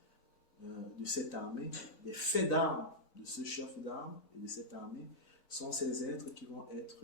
de cette armée, les faits d'armes de ce chef d'armes et de cette armée sont ces êtres qui vont être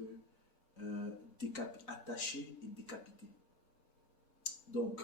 attachés et décapités. Donc,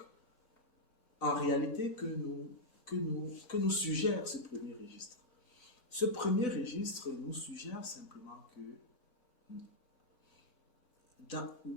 en réalité, que nous suggère ce premier registre? Ce premier registre nous suggère simplement que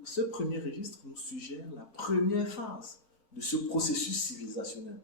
ce premier registre nous suggère la première phase de ce processus civilisationnel.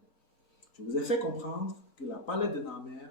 Je vous ai fait comprendre que la palette de Narmer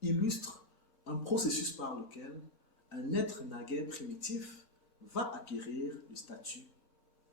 illustre un processus par lequel un être naguère primitif va acquérir le statut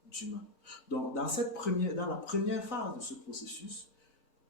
d'humain. Donc, dans la première phase de ce processus,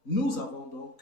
nous avons donc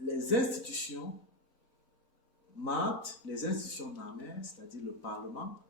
les institutions mat, les institutions Narmer, c'est-à-dire le Parlement,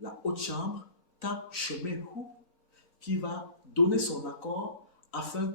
la Haute Chambre, Ta Shemehu, qui va donner son accord afin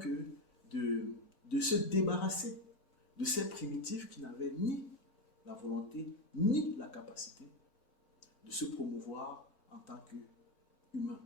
de se débarrasser de ces primitifs qui n'avaient ni la volonté ni la capacité de se promouvoir en tant qu'humains.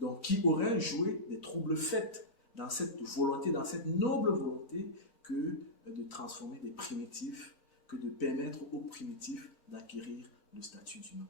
Donc, qui auraient joué des troubles faits dans cette volonté, dans cette noble volonté que de transformer des primitifs, que de permettre aux primitifs d'acquérir le statut d'humain.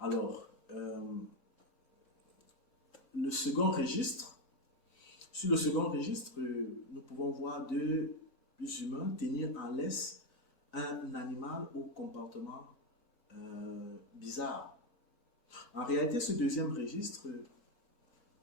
Alors, le second registre, sur le second registre, nous pouvons voir deux humains tenir en laisse un animal au comportement bizarre. En réalité, ce deuxième registre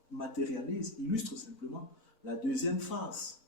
matérialise, illustre simplement la deuxième phase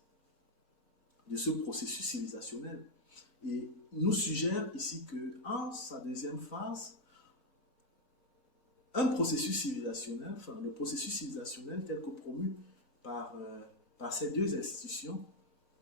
de ce processus civilisationnel et nous suggère ici qu'en sa deuxième phase, un processus civilisationnel, enfin le processus civilisationnel tel que promu par ces deux institutions,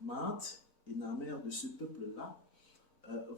Maat et Narmer de ce peuple-là,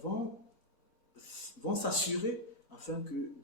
vont s'assurer afin de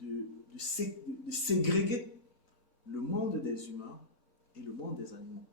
ségréguer le monde des humains et le monde des animaux.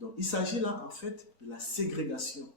Donc il s'agit là en fait de la ségrégation,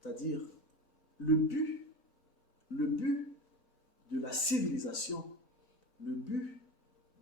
c'est-à-dire le but de la civilisation, le but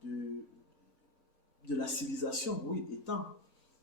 de la civilisation, oui, étant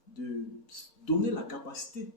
de donner la capacité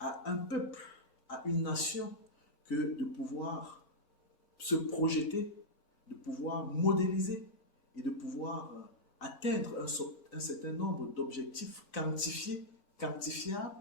à un peuple, à une nation, que de pouvoir se projeter, de pouvoir modéliser et de pouvoir atteindre un certain nombre d'objectifs quantifiables.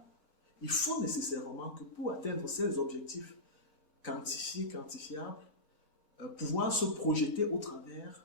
Il faut nécessairement que pour atteindre ces objectifs quantifiables, pouvoir se projeter au travers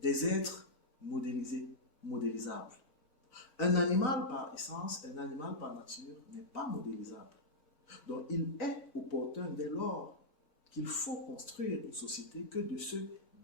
des êtres modélisables. Un animal par essence, un animal par nature n'est pas modélisable. Donc il est opportun dès lors qu'il faut construire une société que de se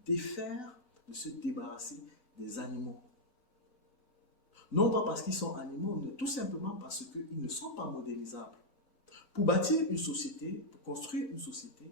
défaire, de se débarrasser des animaux. Non pas parce qu'ils sont animaux, mais tout simplement parce qu'ils ne sont pas modélisables. Pour bâtir une société, pour construire une société,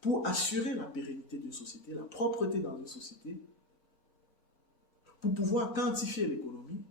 pour assurer la pérennité d'une société, la propreté dans une société, pour pouvoir quantifier l'économie,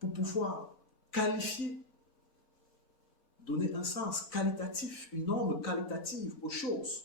pour pouvoir qualifier, donner un sens qualitatif, une norme qualitative aux choses,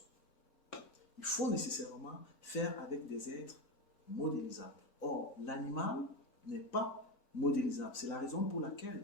il faut nécessairement faire avec des êtres modélisables. Or, l'animal n'est pas modélisable. C'est la raison pour laquelle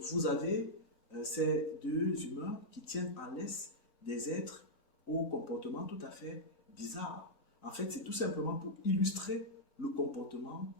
vous avez ces deux humains qui tiennent en laisse des êtres au comportement tout à fait bizarre. En fait, c'est tout simplement pour illustrer le comportement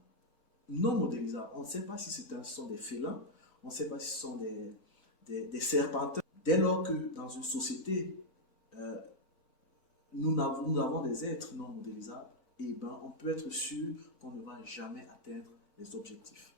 non modélisable. On ne sait pas si ce sont des félins, on ne sait pas si ce sont des serpentins. Dès lors que dans une société, nous avons des êtres non modélisables, et ben, on peut être sûr qu'on ne va jamais atteindre les objectifs.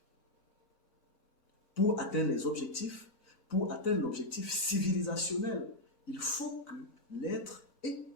Pour atteindre les objectifs, pour atteindre l'objectif civilisationnel, il faut que l'être ait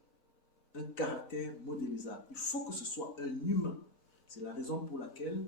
un caractère modélisable. Il faut que ce soit un humain. C'est la raison pour laquelle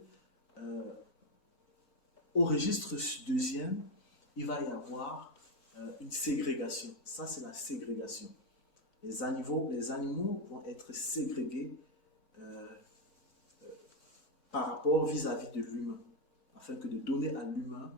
au registre deuxième, il va y avoir une ségrégation. Ça, c'est la ségrégation. Les animaux vont être ségrégés par rapport vis-à-vis de l'humain, afin que de donner à l'humain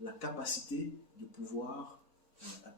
la capacité de pouvoir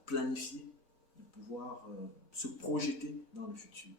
planifier, de pouvoir se projeter dans le futur.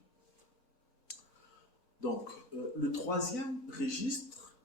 Donc, le troisième registre,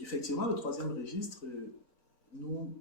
effectivement, le troisième registre nous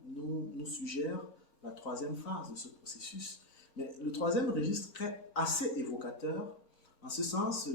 suggère la troisième phase de ce processus. Mais le troisième registre est assez évocateur, en ce sens,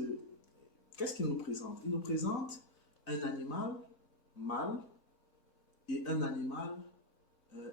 qu'est-ce qu'il nous présente? Il nous présente un animal mâle et un animal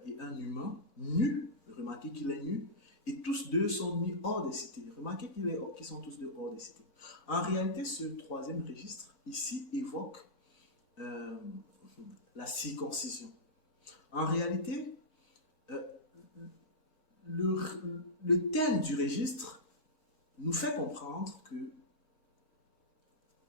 et un humain nu. Remarquez qu'il est nu. Et tous deux sont mis hors des cités. Remarquez qu'ils sont tous deux hors des cités. En réalité, ce troisième registre, ici, évoque la circoncision. En réalité, le thème du registre nous fait comprendre que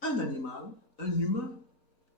un animal, un humain,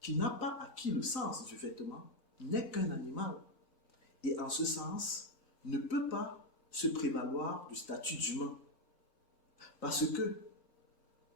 qui n'a pas acquis le sens du vêtement, n'est qu'un animal. Et en ce sens, ne peut pas se prévaloir du statut d'humain. Parce que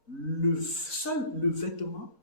le vêtement,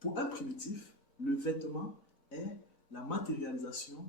pour un primitif, le vêtement est la matérialisation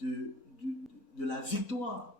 de la victoire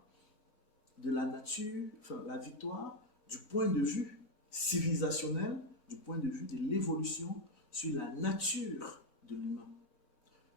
de la nature, enfin la victoire du point de vue civilisationnel, du point de vue de l'évolution sur la nature de l'humain.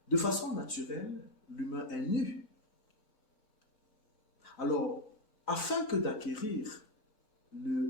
De façon naturelle, l'humain est nu. Alors, afin que d'acquérir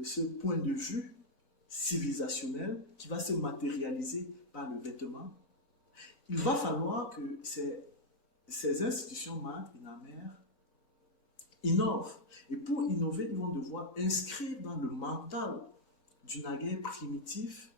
ce point de vue civilisationnel qui va se matérialiser par le vêtement, il va falloir que ces institutions MAD et NAMER innovent. Et pour innover, ils vont devoir inscrire dans le mental du naguère primitif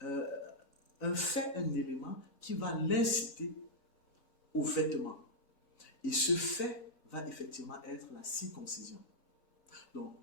un fait, un élément qui va l'inciter au vêtement. Et ce fait va effectivement être la circoncision. Donc,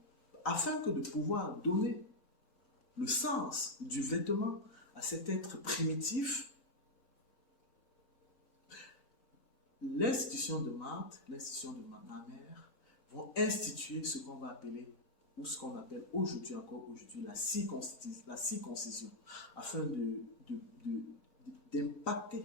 afin que de pouvoir donner le sens du vêtement à cet être primitif, l'institution de Marthe, l'institution de NAMER vont instituer ce qu'on va appeler, ou ce qu'on appelle aujourd'hui la circoncision, afin d'impacter,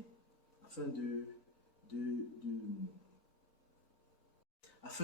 afin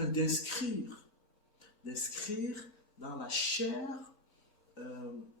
d'inscrire dans la chair,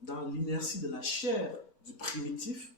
dans l'inertie de la chair du primitif,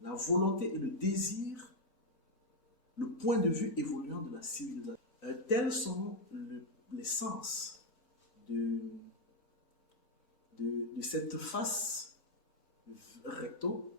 la volonté et le désir, le point de vue évoluant de la civilisation. Tels sont les sens de cette face recto,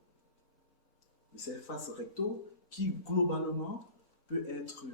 qui globalement peut être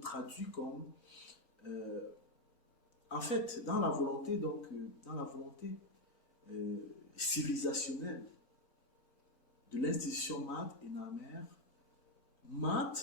traduit comme en fait dans la volonté civilisationnelle de l'institution MAD et NAMER. MAD,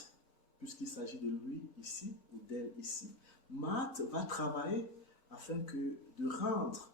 puisqu'il s'agit de lui ici ou d'elle ici, MAD va travailler afin de rendre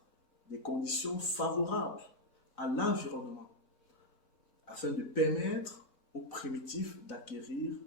des conditions favorables à l'environnement, afin de permettre aux primitifs d'acquérir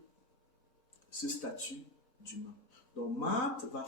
ce statut d'humain. Donc MAD va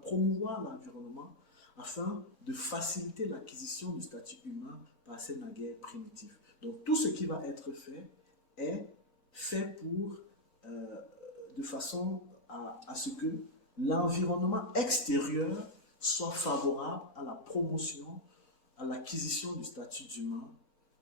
promouvoir l'environnement afin de faciliter l'acquisition du statut humain par ces naguères primitifs. Donc tout ce qui va être fait est fait de façon à ce que l'environnement extérieur soit favorable à la promotion, à l'acquisition du statut d'humain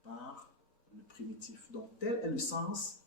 par le primitif. Donc, tel est le sens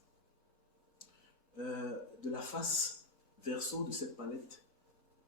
de la face verso de cette palette,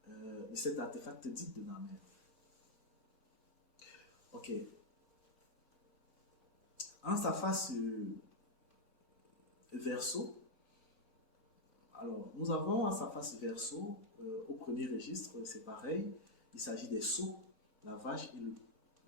de cet artefact dit de Namer. Ok. En sa face verso, alors nous avons en sa face verso, au premier registre, c'est pareil, il s'agit des sceaux, la vache et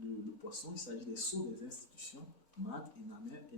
le poisson, il s'agit des sceaux des institutions, Mat et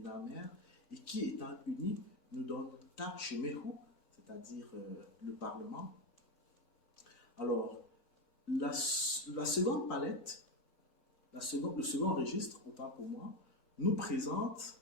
Namer, et qui étant unis nous donne Ta Shemehu, c'est-à-dire le Parlement. Alors, la seconde palette, le second registre, autant pour moi, nous présente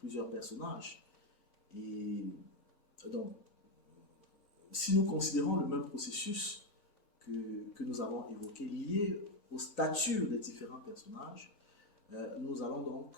plusieurs personnages. Et donc, si nous considérons le même processus que nous avons évoqué, lié aux statures des différents personnages, nous allons donc,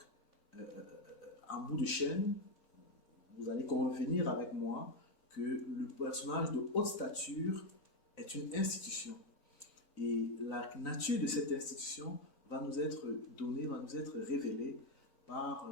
en bout de chaîne, vous allez convenir avec moi que le personnage de haute stature est une institution. Et la nature de cette institution va nous être donnée, va nous être révélée par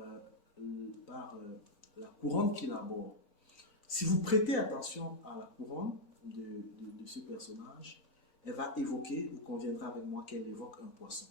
la couronne qu'il aborde. Si vous prêtez attention à la couronne de ce personnage, elle va évoquer, vous conviendrez avec moi qu'elle évoque un poisson.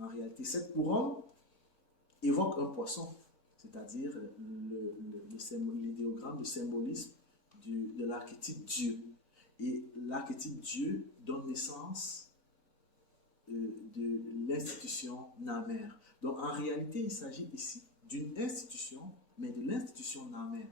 En réalité, cette couronne évoque un poisson, c'est-à-dire l'idéogramme, le symbolisme de l'archétype Dieu. Et l'archétype Dieu donne naissance de l'institution Namer. Donc en réalité, il s'agit ici d'une institution, mais de l'institution Namer.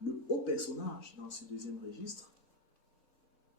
Le haut personnage dans ce deuxième registre,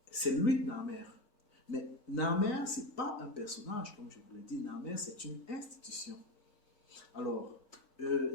c'est lui Namer. Mais Namer, ce n'est pas un personnage, comme je vous l'ai dit. Namer, c'est une institution. Alors,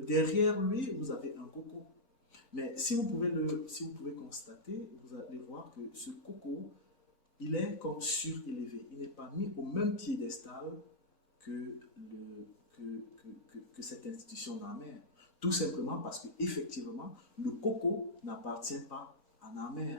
derrière lui, vous avez un coco. Mais si vous pouvez constater, vous allez voir que ce coco, il est comme surélevé. Il n'est pas mis au même piédestal que cette institution Namer. Tout simplement parce qu'effectivement, le coco n'appartient pas à Namer.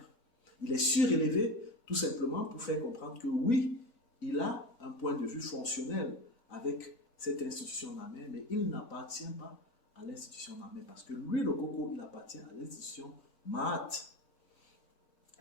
Il est surélevé tout simplement pour faire comprendre que oui, il a un point de vue fonctionnel avec cette institution Namer, mais il n'appartient pas à l'institution Namer parce que lui, le coco, il appartient à l'institution Maat.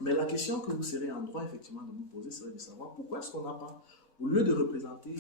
Mais la question que vous serez en droit effectivement de vous poser serait de savoir pourquoi est-ce qu'on n'a pas, au lieu de représenter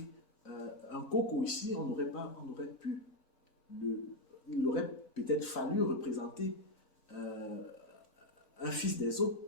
un coco ici, il aurait peut-être fallu représenter un fils des eaux,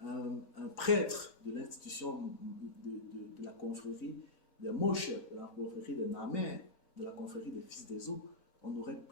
un prêtre de l'institution de la confrérie des Moshe, de la confrérie de Namer, de la confrérie des fils des eaux. On aurait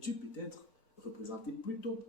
dû peut-être représenter plutôt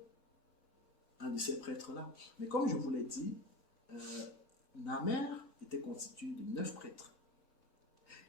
un de ces prêtres-là. Mais comme je vous l'ai dit, Namer était constitué de 9 prêtres.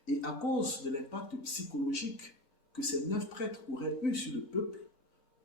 Et à cause de l'impact psychologique que ces 9 prêtres auraient eu sur le peuple,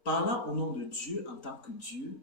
parlant au nom de Dieu en tant que Dieu,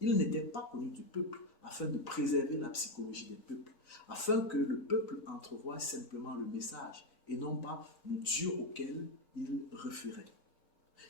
ils n'étaient pas connus du peuple afin de préserver la psychologie des peuples, afin que le peuple entrevoie simplement le message et non pas le Dieu auquel il référait.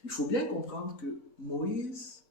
Il faut bien comprendre que Moïse,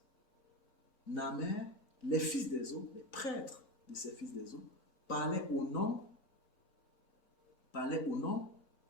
Namer, les fils des eaux, les prêtres de ces fils des eaux, parlaient au nom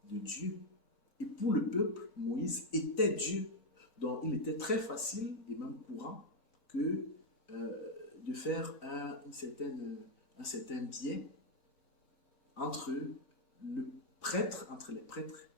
de Dieu. Et pour le peuple, Moïse était Dieu. Donc il était très facile et même courant que de faire un certain biais entre les prêtres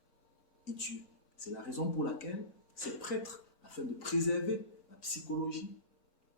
et Dieu. C'est la raison pour laquelle ces prêtres, afin de préserver la psychologie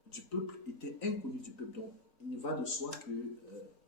du peuple, étaient inconnus du peuple. Donc il va de soi qu'ils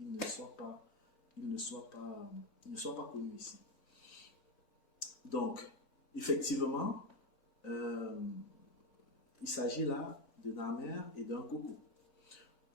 ne soient pas connus ici. Donc, effectivement, il s'agit là de Namer et d'un coco.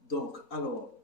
Donc, alors,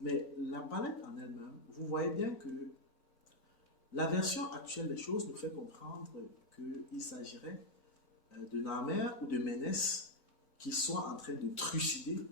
mais la palette en elle-même, vous voyez bien que la version actuelle des choses nous fait comprendre qu'il s'agirait de Namer ou de Ménès qui soit en train de trucider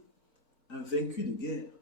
un vaincu de guerre.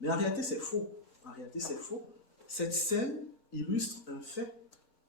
Mais en réalité, c'est faux. En réalité, c'est faux. Cette scène illustre un fait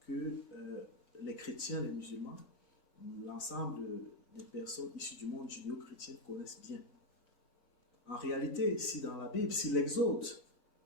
que les chrétiens, les musulmans, l'ensemble des personnes issues du monde judéo-chrétien connaissent bien. En réalité, si dans la Bible, si l'Exode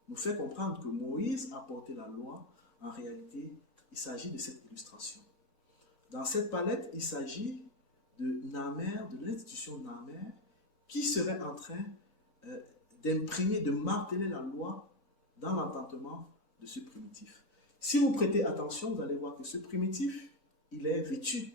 nous fait comprendre que Moïse a porté la loi, en réalité, il s'agit de cette illustration. Dans cette palette, il s'agit de Namer, de l'institution Namer, qui serait en train d'imprimer, de marteler la loi dans l'entendement de ce primitif. Si vous prêtez attention, vous allez voir que ce primitif, il est vêtu,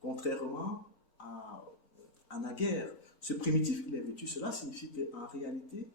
contrairement à naguère. Ce primitif, il est vêtu. Cela signifie qu'en réalité,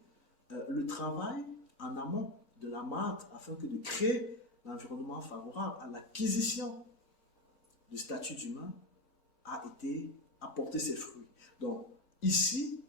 le travail en amont de la marte, afin que de créer l'environnement favorable à l'acquisition du statut d'humain, a porté ses fruits. Donc, ici,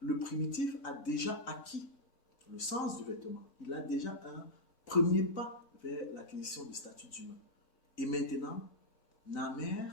le primitif a déjà acquis le sens du vêtement. Il a déjà un premier pas vers l'acquisition du statut d'humain. Et maintenant, Namer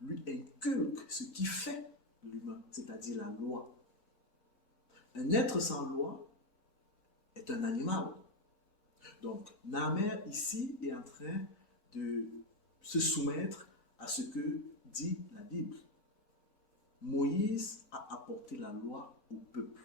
lui inculque ce qui fait l'humain, c'est-à-dire la loi. Un être sans loi est un animal. Donc, Namer, ici, est en train de se soumettre à ce que dit la Bible. Moïse a apporté la loi au peuple.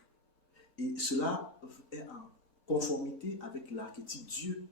Et cela est en conformité avec l'archétype Dieu.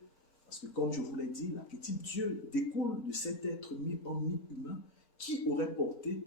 Parce que, comme je vous l'ai dit, l'archétype Dieu découle de cet être mi-homme, mi-humain qui aurait porté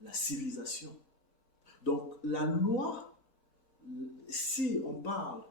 la civilisation. Donc, la loi, si on parle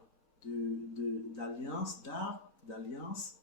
d'alliance, d'alliance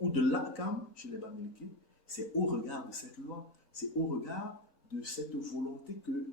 ou de l'Akam chez les Bamileke, c'est au regard de cette loi, c'est au regard de cette volonté que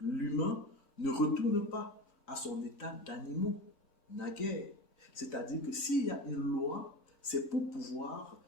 l'humain ne retourne pas à son état d'animaux, naguère. C'est-à-dire que s'il y a une loi, c'est pour pouvoir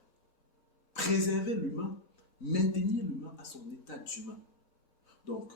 préserver l'humain, maintenir l'humain à son état d'humain. Donc,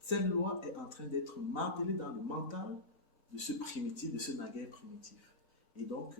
cette loi est en train d'être martelée dans le mental de ce primitif, de ce naguère primitif. Et donc,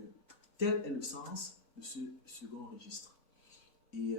tel est le sens de ce second registre. Et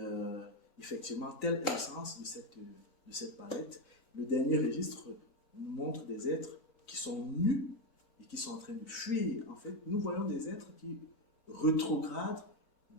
effectivement, tel est le sens de cette palette. Le dernier registre nous montre des êtres qui sont nus et qui sont en train de fuir. En fait, nous voyons des êtres qui rétrogradent,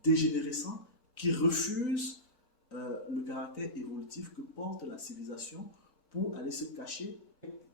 dégénérescents, qui refusent le caractère évolutif que porte la civilisation pour aller se cacher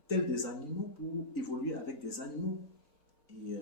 tels des animaux, pour évoluer avec des animaux. Et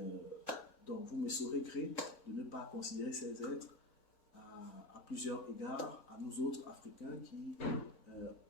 donc, vous me saurez gré de ne pas considérer ces êtres à plusieurs égards, à nous autres Africains qui,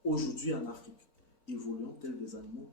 aujourd'hui en Afrique, évoluons tels des animaux,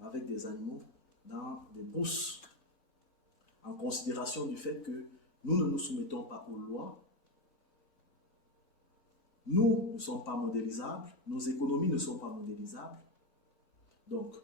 avec des animaux dans des brousses, en considération du fait que nous ne nous soumettons pas aux lois, nous ne sommes pas modélisables, nos économies ne sont pas modélisables. Donc,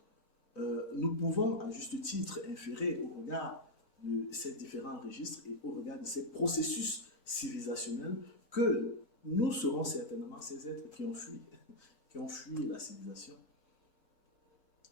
nous pouvons à juste titre inférer au regard de ces différents registres et au regard de ces processus civilisationnels que nous serons certainement ces êtres qui ont fui la civilisation.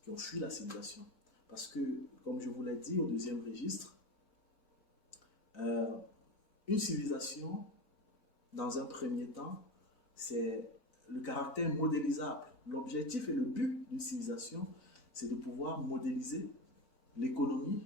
Qui ont fui la civilisation. Parce que, comme je vous l'ai dit au deuxième registre, une civilisation, dans un premier temps, c'est le caractère modélisable. L'objectif et le but d'une civilisation, c'est de pouvoir modéliser l'économie,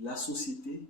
la société,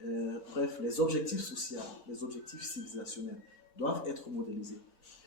bref, les objectifs sociaux, les objectifs civilisationnels doivent être modélisés.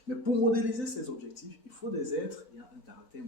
Mais pour modéliser ces objectifs, il faut des êtres ayant un caractère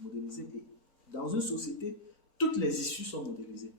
modélisé. Et dans une société, toutes les issues sont modélisées.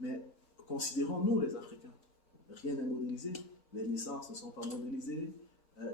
Mais considérons, nous les Africains, rien n'est modélisé. Les naissances ne sont pas modélisées,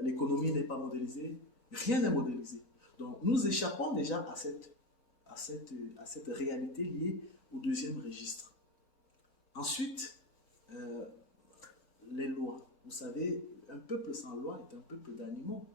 l'économie n'est pas modélisée, rien n'est modélisé. Donc nous échappons déjà à cette réalité liée au deuxième registre. Ensuite, les lois. Vous savez, un peuple sans loi est un peuple d'animaux.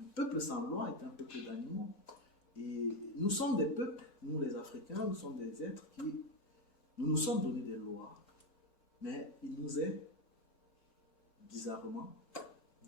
Un peuple sans loi est un peuple d'animaux. Et nous sommes des peuples, nous les Africains, nous sommes des êtres qui nous sommes donnés des lois, mais il nous est bizarrement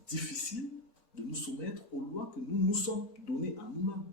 difficile de nous soumettre aux lois que nous nous sommes données à nous-mêmes.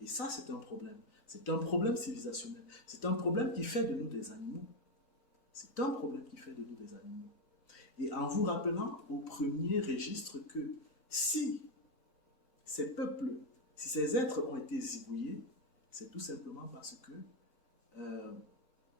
Et ça, c'est un problème. C'est un problème civilisationnel. C'est un problème qui fait de nous des animaux. C'est un problème qui fait de nous des animaux. Et en vous rappelant au premier registre que si ces peuples, si ces êtres ont été zigouillés, c'est tout simplement parce que,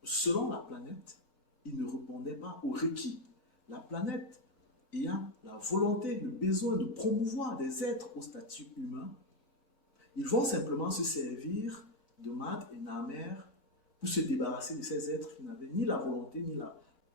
selon la planète, ils ne répondaient pas aux requis. La planète ayant la volonté, le besoin de promouvoir des êtres au statut humain, ils vont simplement se servir de Maat et Naamer pour se débarrasser de ces êtres qui n'avaient ni la volonté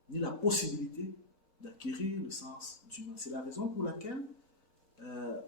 ni la possibilité d'acquérir le sens d'humain. C'est la raison pour laquelle,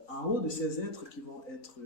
en haut de ces êtres qui vont être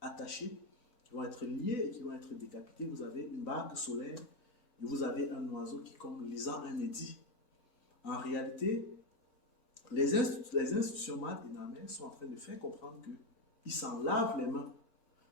attachés, qui vont être liés et qui vont être décapités, vous avez une barque solaire et vous avez un oiseau qui, comme lisant un édit. En réalité, les institutions Maat et Naamer sont en train de faire comprendre qu'ils s'en lavent les mains.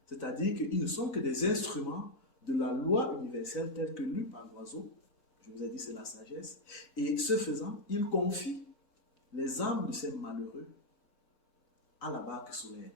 C'est-à-dire qu'ils ne sont que des instruments de la loi universelle telle que lue par l'oiseau. Je vous ai dit, c'est la sagesse. Et ce faisant, ils confient les âmes de ces malheureux à la barque solaire.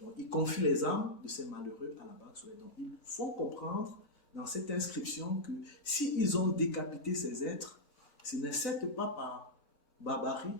Donc, ils confient les âmes de ces malheureux à la barque solaire. Donc, ils font comprendre dans cette inscription que s'ils ont décapité ces êtres, ce n'est certes pas par barbarie,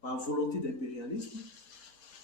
par volonté d'impérialisme,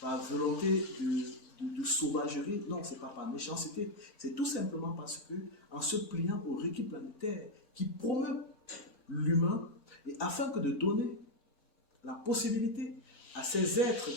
par volonté de sauvagerie, non, c'est pas par méchanceté, c'est tout simplement parce que, en se pliant au requis planétaire qui promeut l'humain, et afin que de donner la possibilité à ces êtres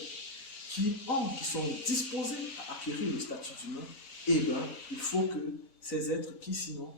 qui sont disposés à acquérir le statut d'humain, eh bien, il faut que ces êtres qui, sinon,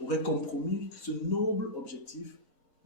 auraient compromis ce noble objectif,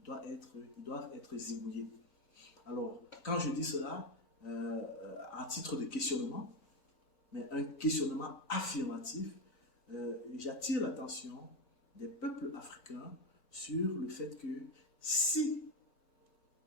doivent être zigouillés. Alors, quand je dis cela, à titre de questionnement, mais un questionnement affirmatif, j'attire l'attention des peuples africains sur le fait que si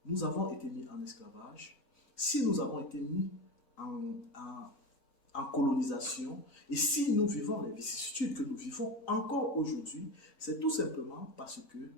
nous avons été mis en esclavage, si nous avons été mis en colonisation, et si nous vivons les vicissitudes que nous vivons encore aujourd'hui, c'est tout simplement parce que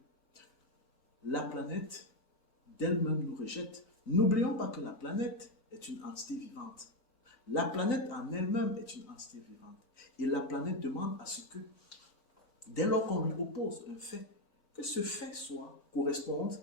la planète d'elle-même nous rejette. N'oublions pas que la planète est une entité vivante. La planète en elle-même est une entité vivante. Et la planète demande à ce que, dès lors qu'on lui oppose un fait, que ce fait corresponde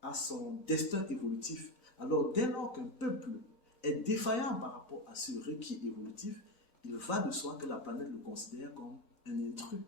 à son destin évolutif. Alors, dès lors qu'un peuple est défaillant par rapport à ce requis évolutif, il va de soi que la planète le considère comme un intrus.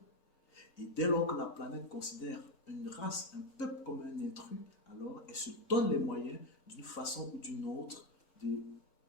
Et dès lors que la planète considère une race, un peuple comme un intrus, alors elle se donne les moyens, d'une façon ou d'une autre, de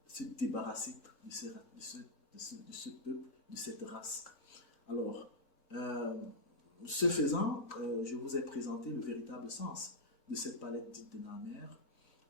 se débarrasser de ce peuple, de cette race. Alors, ce faisant, je vous ai présenté le véritable sens de cette palette dite de Naamer.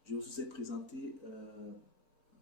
Je vous ai présenté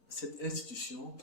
cette institution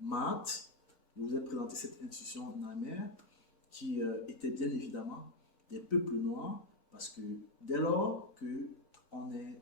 Maat, je vous ai présenté cette institution Naamer qui était bien évidemment des peuples noirs, parce que dès lors qu'on est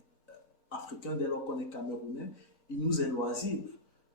africain, dès lors qu'on est camerounais, il nous est loisir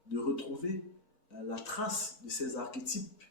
de retrouver la trace de ces archétypes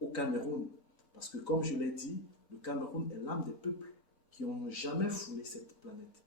au Cameroun. Parce que, comme je l'ai dit, le Cameroun est l'âme des peuples qui n'ont jamais foulé cette planète.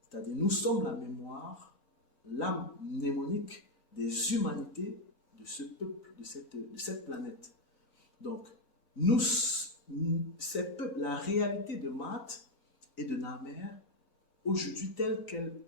C'est-à-dire, nous sommes la mémoire, l'âme mnémonique des humanités de ce peuple, de cette planète. Donc, ces peuples, la réalité de Maat et de Naamer, aujourd'hui, telle qu'elle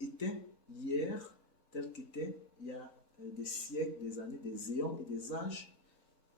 était hier, telle qu'était il y a des siècles, des années, des éons et des âges,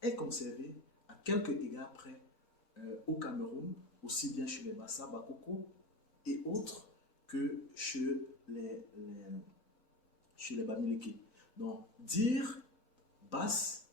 est conservée à quelques égards près au Cameroun, aussi bien chez les Bassa, Bakoko et autres que chez les Bamileke. Donc, dire Basse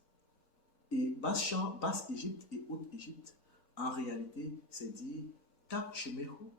Égypte et Haute Égypte, en réalité, c'est dire Ta Shemehu,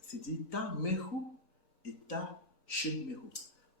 c'est dire Ta Mehu et Ta Shemehu.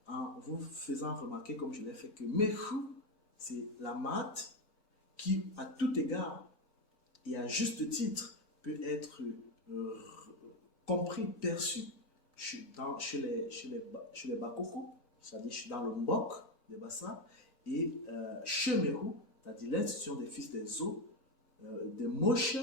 En vous faisant remarquer, comme je l'ai fait, que Mehu, c'est la Maat qui, à tout égard et à juste titre, peut être compris, perçu chez les Bakoko, c'est-à-dire dans le Mbok des Bassa, et Shemeru, c'est-à-dire l'institution des fils des eaux, des Moshe,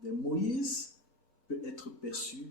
des Moïse, peut être perçu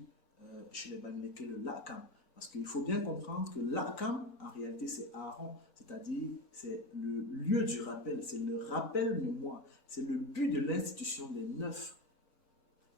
chez les Bamileke, le Lakam. Parce qu'il faut bien comprendre que l'Akam, en réalité, c'est Aaron, c'est-à-dire c'est le lieu du rappel, c'est le rappel mémoire, c'est le but de l'institution des neuf.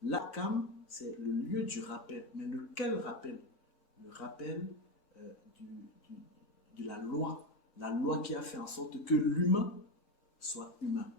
L'Akam, c'est le lieu du rappel. Mais lequel rappel? Le rappel de la loi qui a fait en sorte que l'humain soit humain.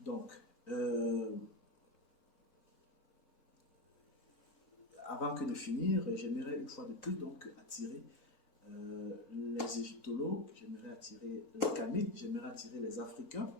Donc, avant que de finir, j'aimerais une fois de plus donc attirer les égyptologues, j'aimerais attirer les Kamites, j'aimerais attirer les Africains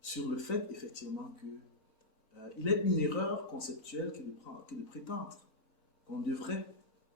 sur le fait effectivement que il est une erreur conceptuelle que de prétendre qu'on devrait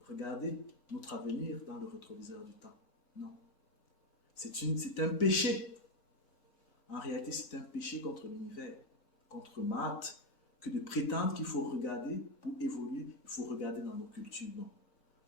regarder notre avenir dans le rétroviseur du temps. Non. C'est un péché. En réalité, c'est un péché contre l'univers, contre Maat, que de prétendre qu'il faut regarder pour évoluer, il faut regarder dans nos cultures. Non.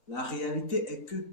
La réalité est que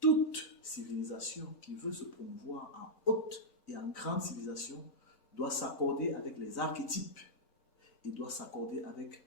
toute civilisation qui veut se promouvoir en haute et en grande civilisation doit s'accorder avec les archétypes et doit s'accorder avec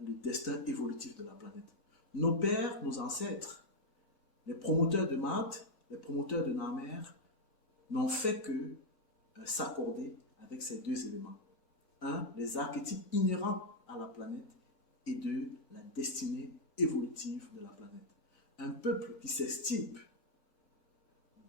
le destin évolutif de la planète. Nos pères, nos ancêtres, les promoteurs de Maat, les promoteurs de Namer, n'ont fait que s'accorder avec ces deux éléments. Un, les archétypes inhérents à la planète, et deux, la destinée évolutive de la planète. Un peuple qui s'estime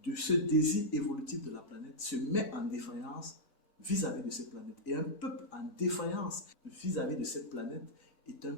de ce désir évolutif de la planète se met en défaillance vis-à-vis de cette planète. Et un peuple en défaillance vis-à-vis de cette planète est un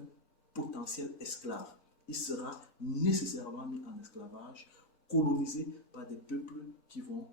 potentiel esclave. Il sera nécessairement mis en esclavage, colonisé par des peuples qui vont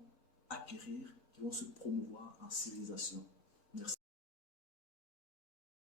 acquérir, qui vont se promouvoir en civilisation.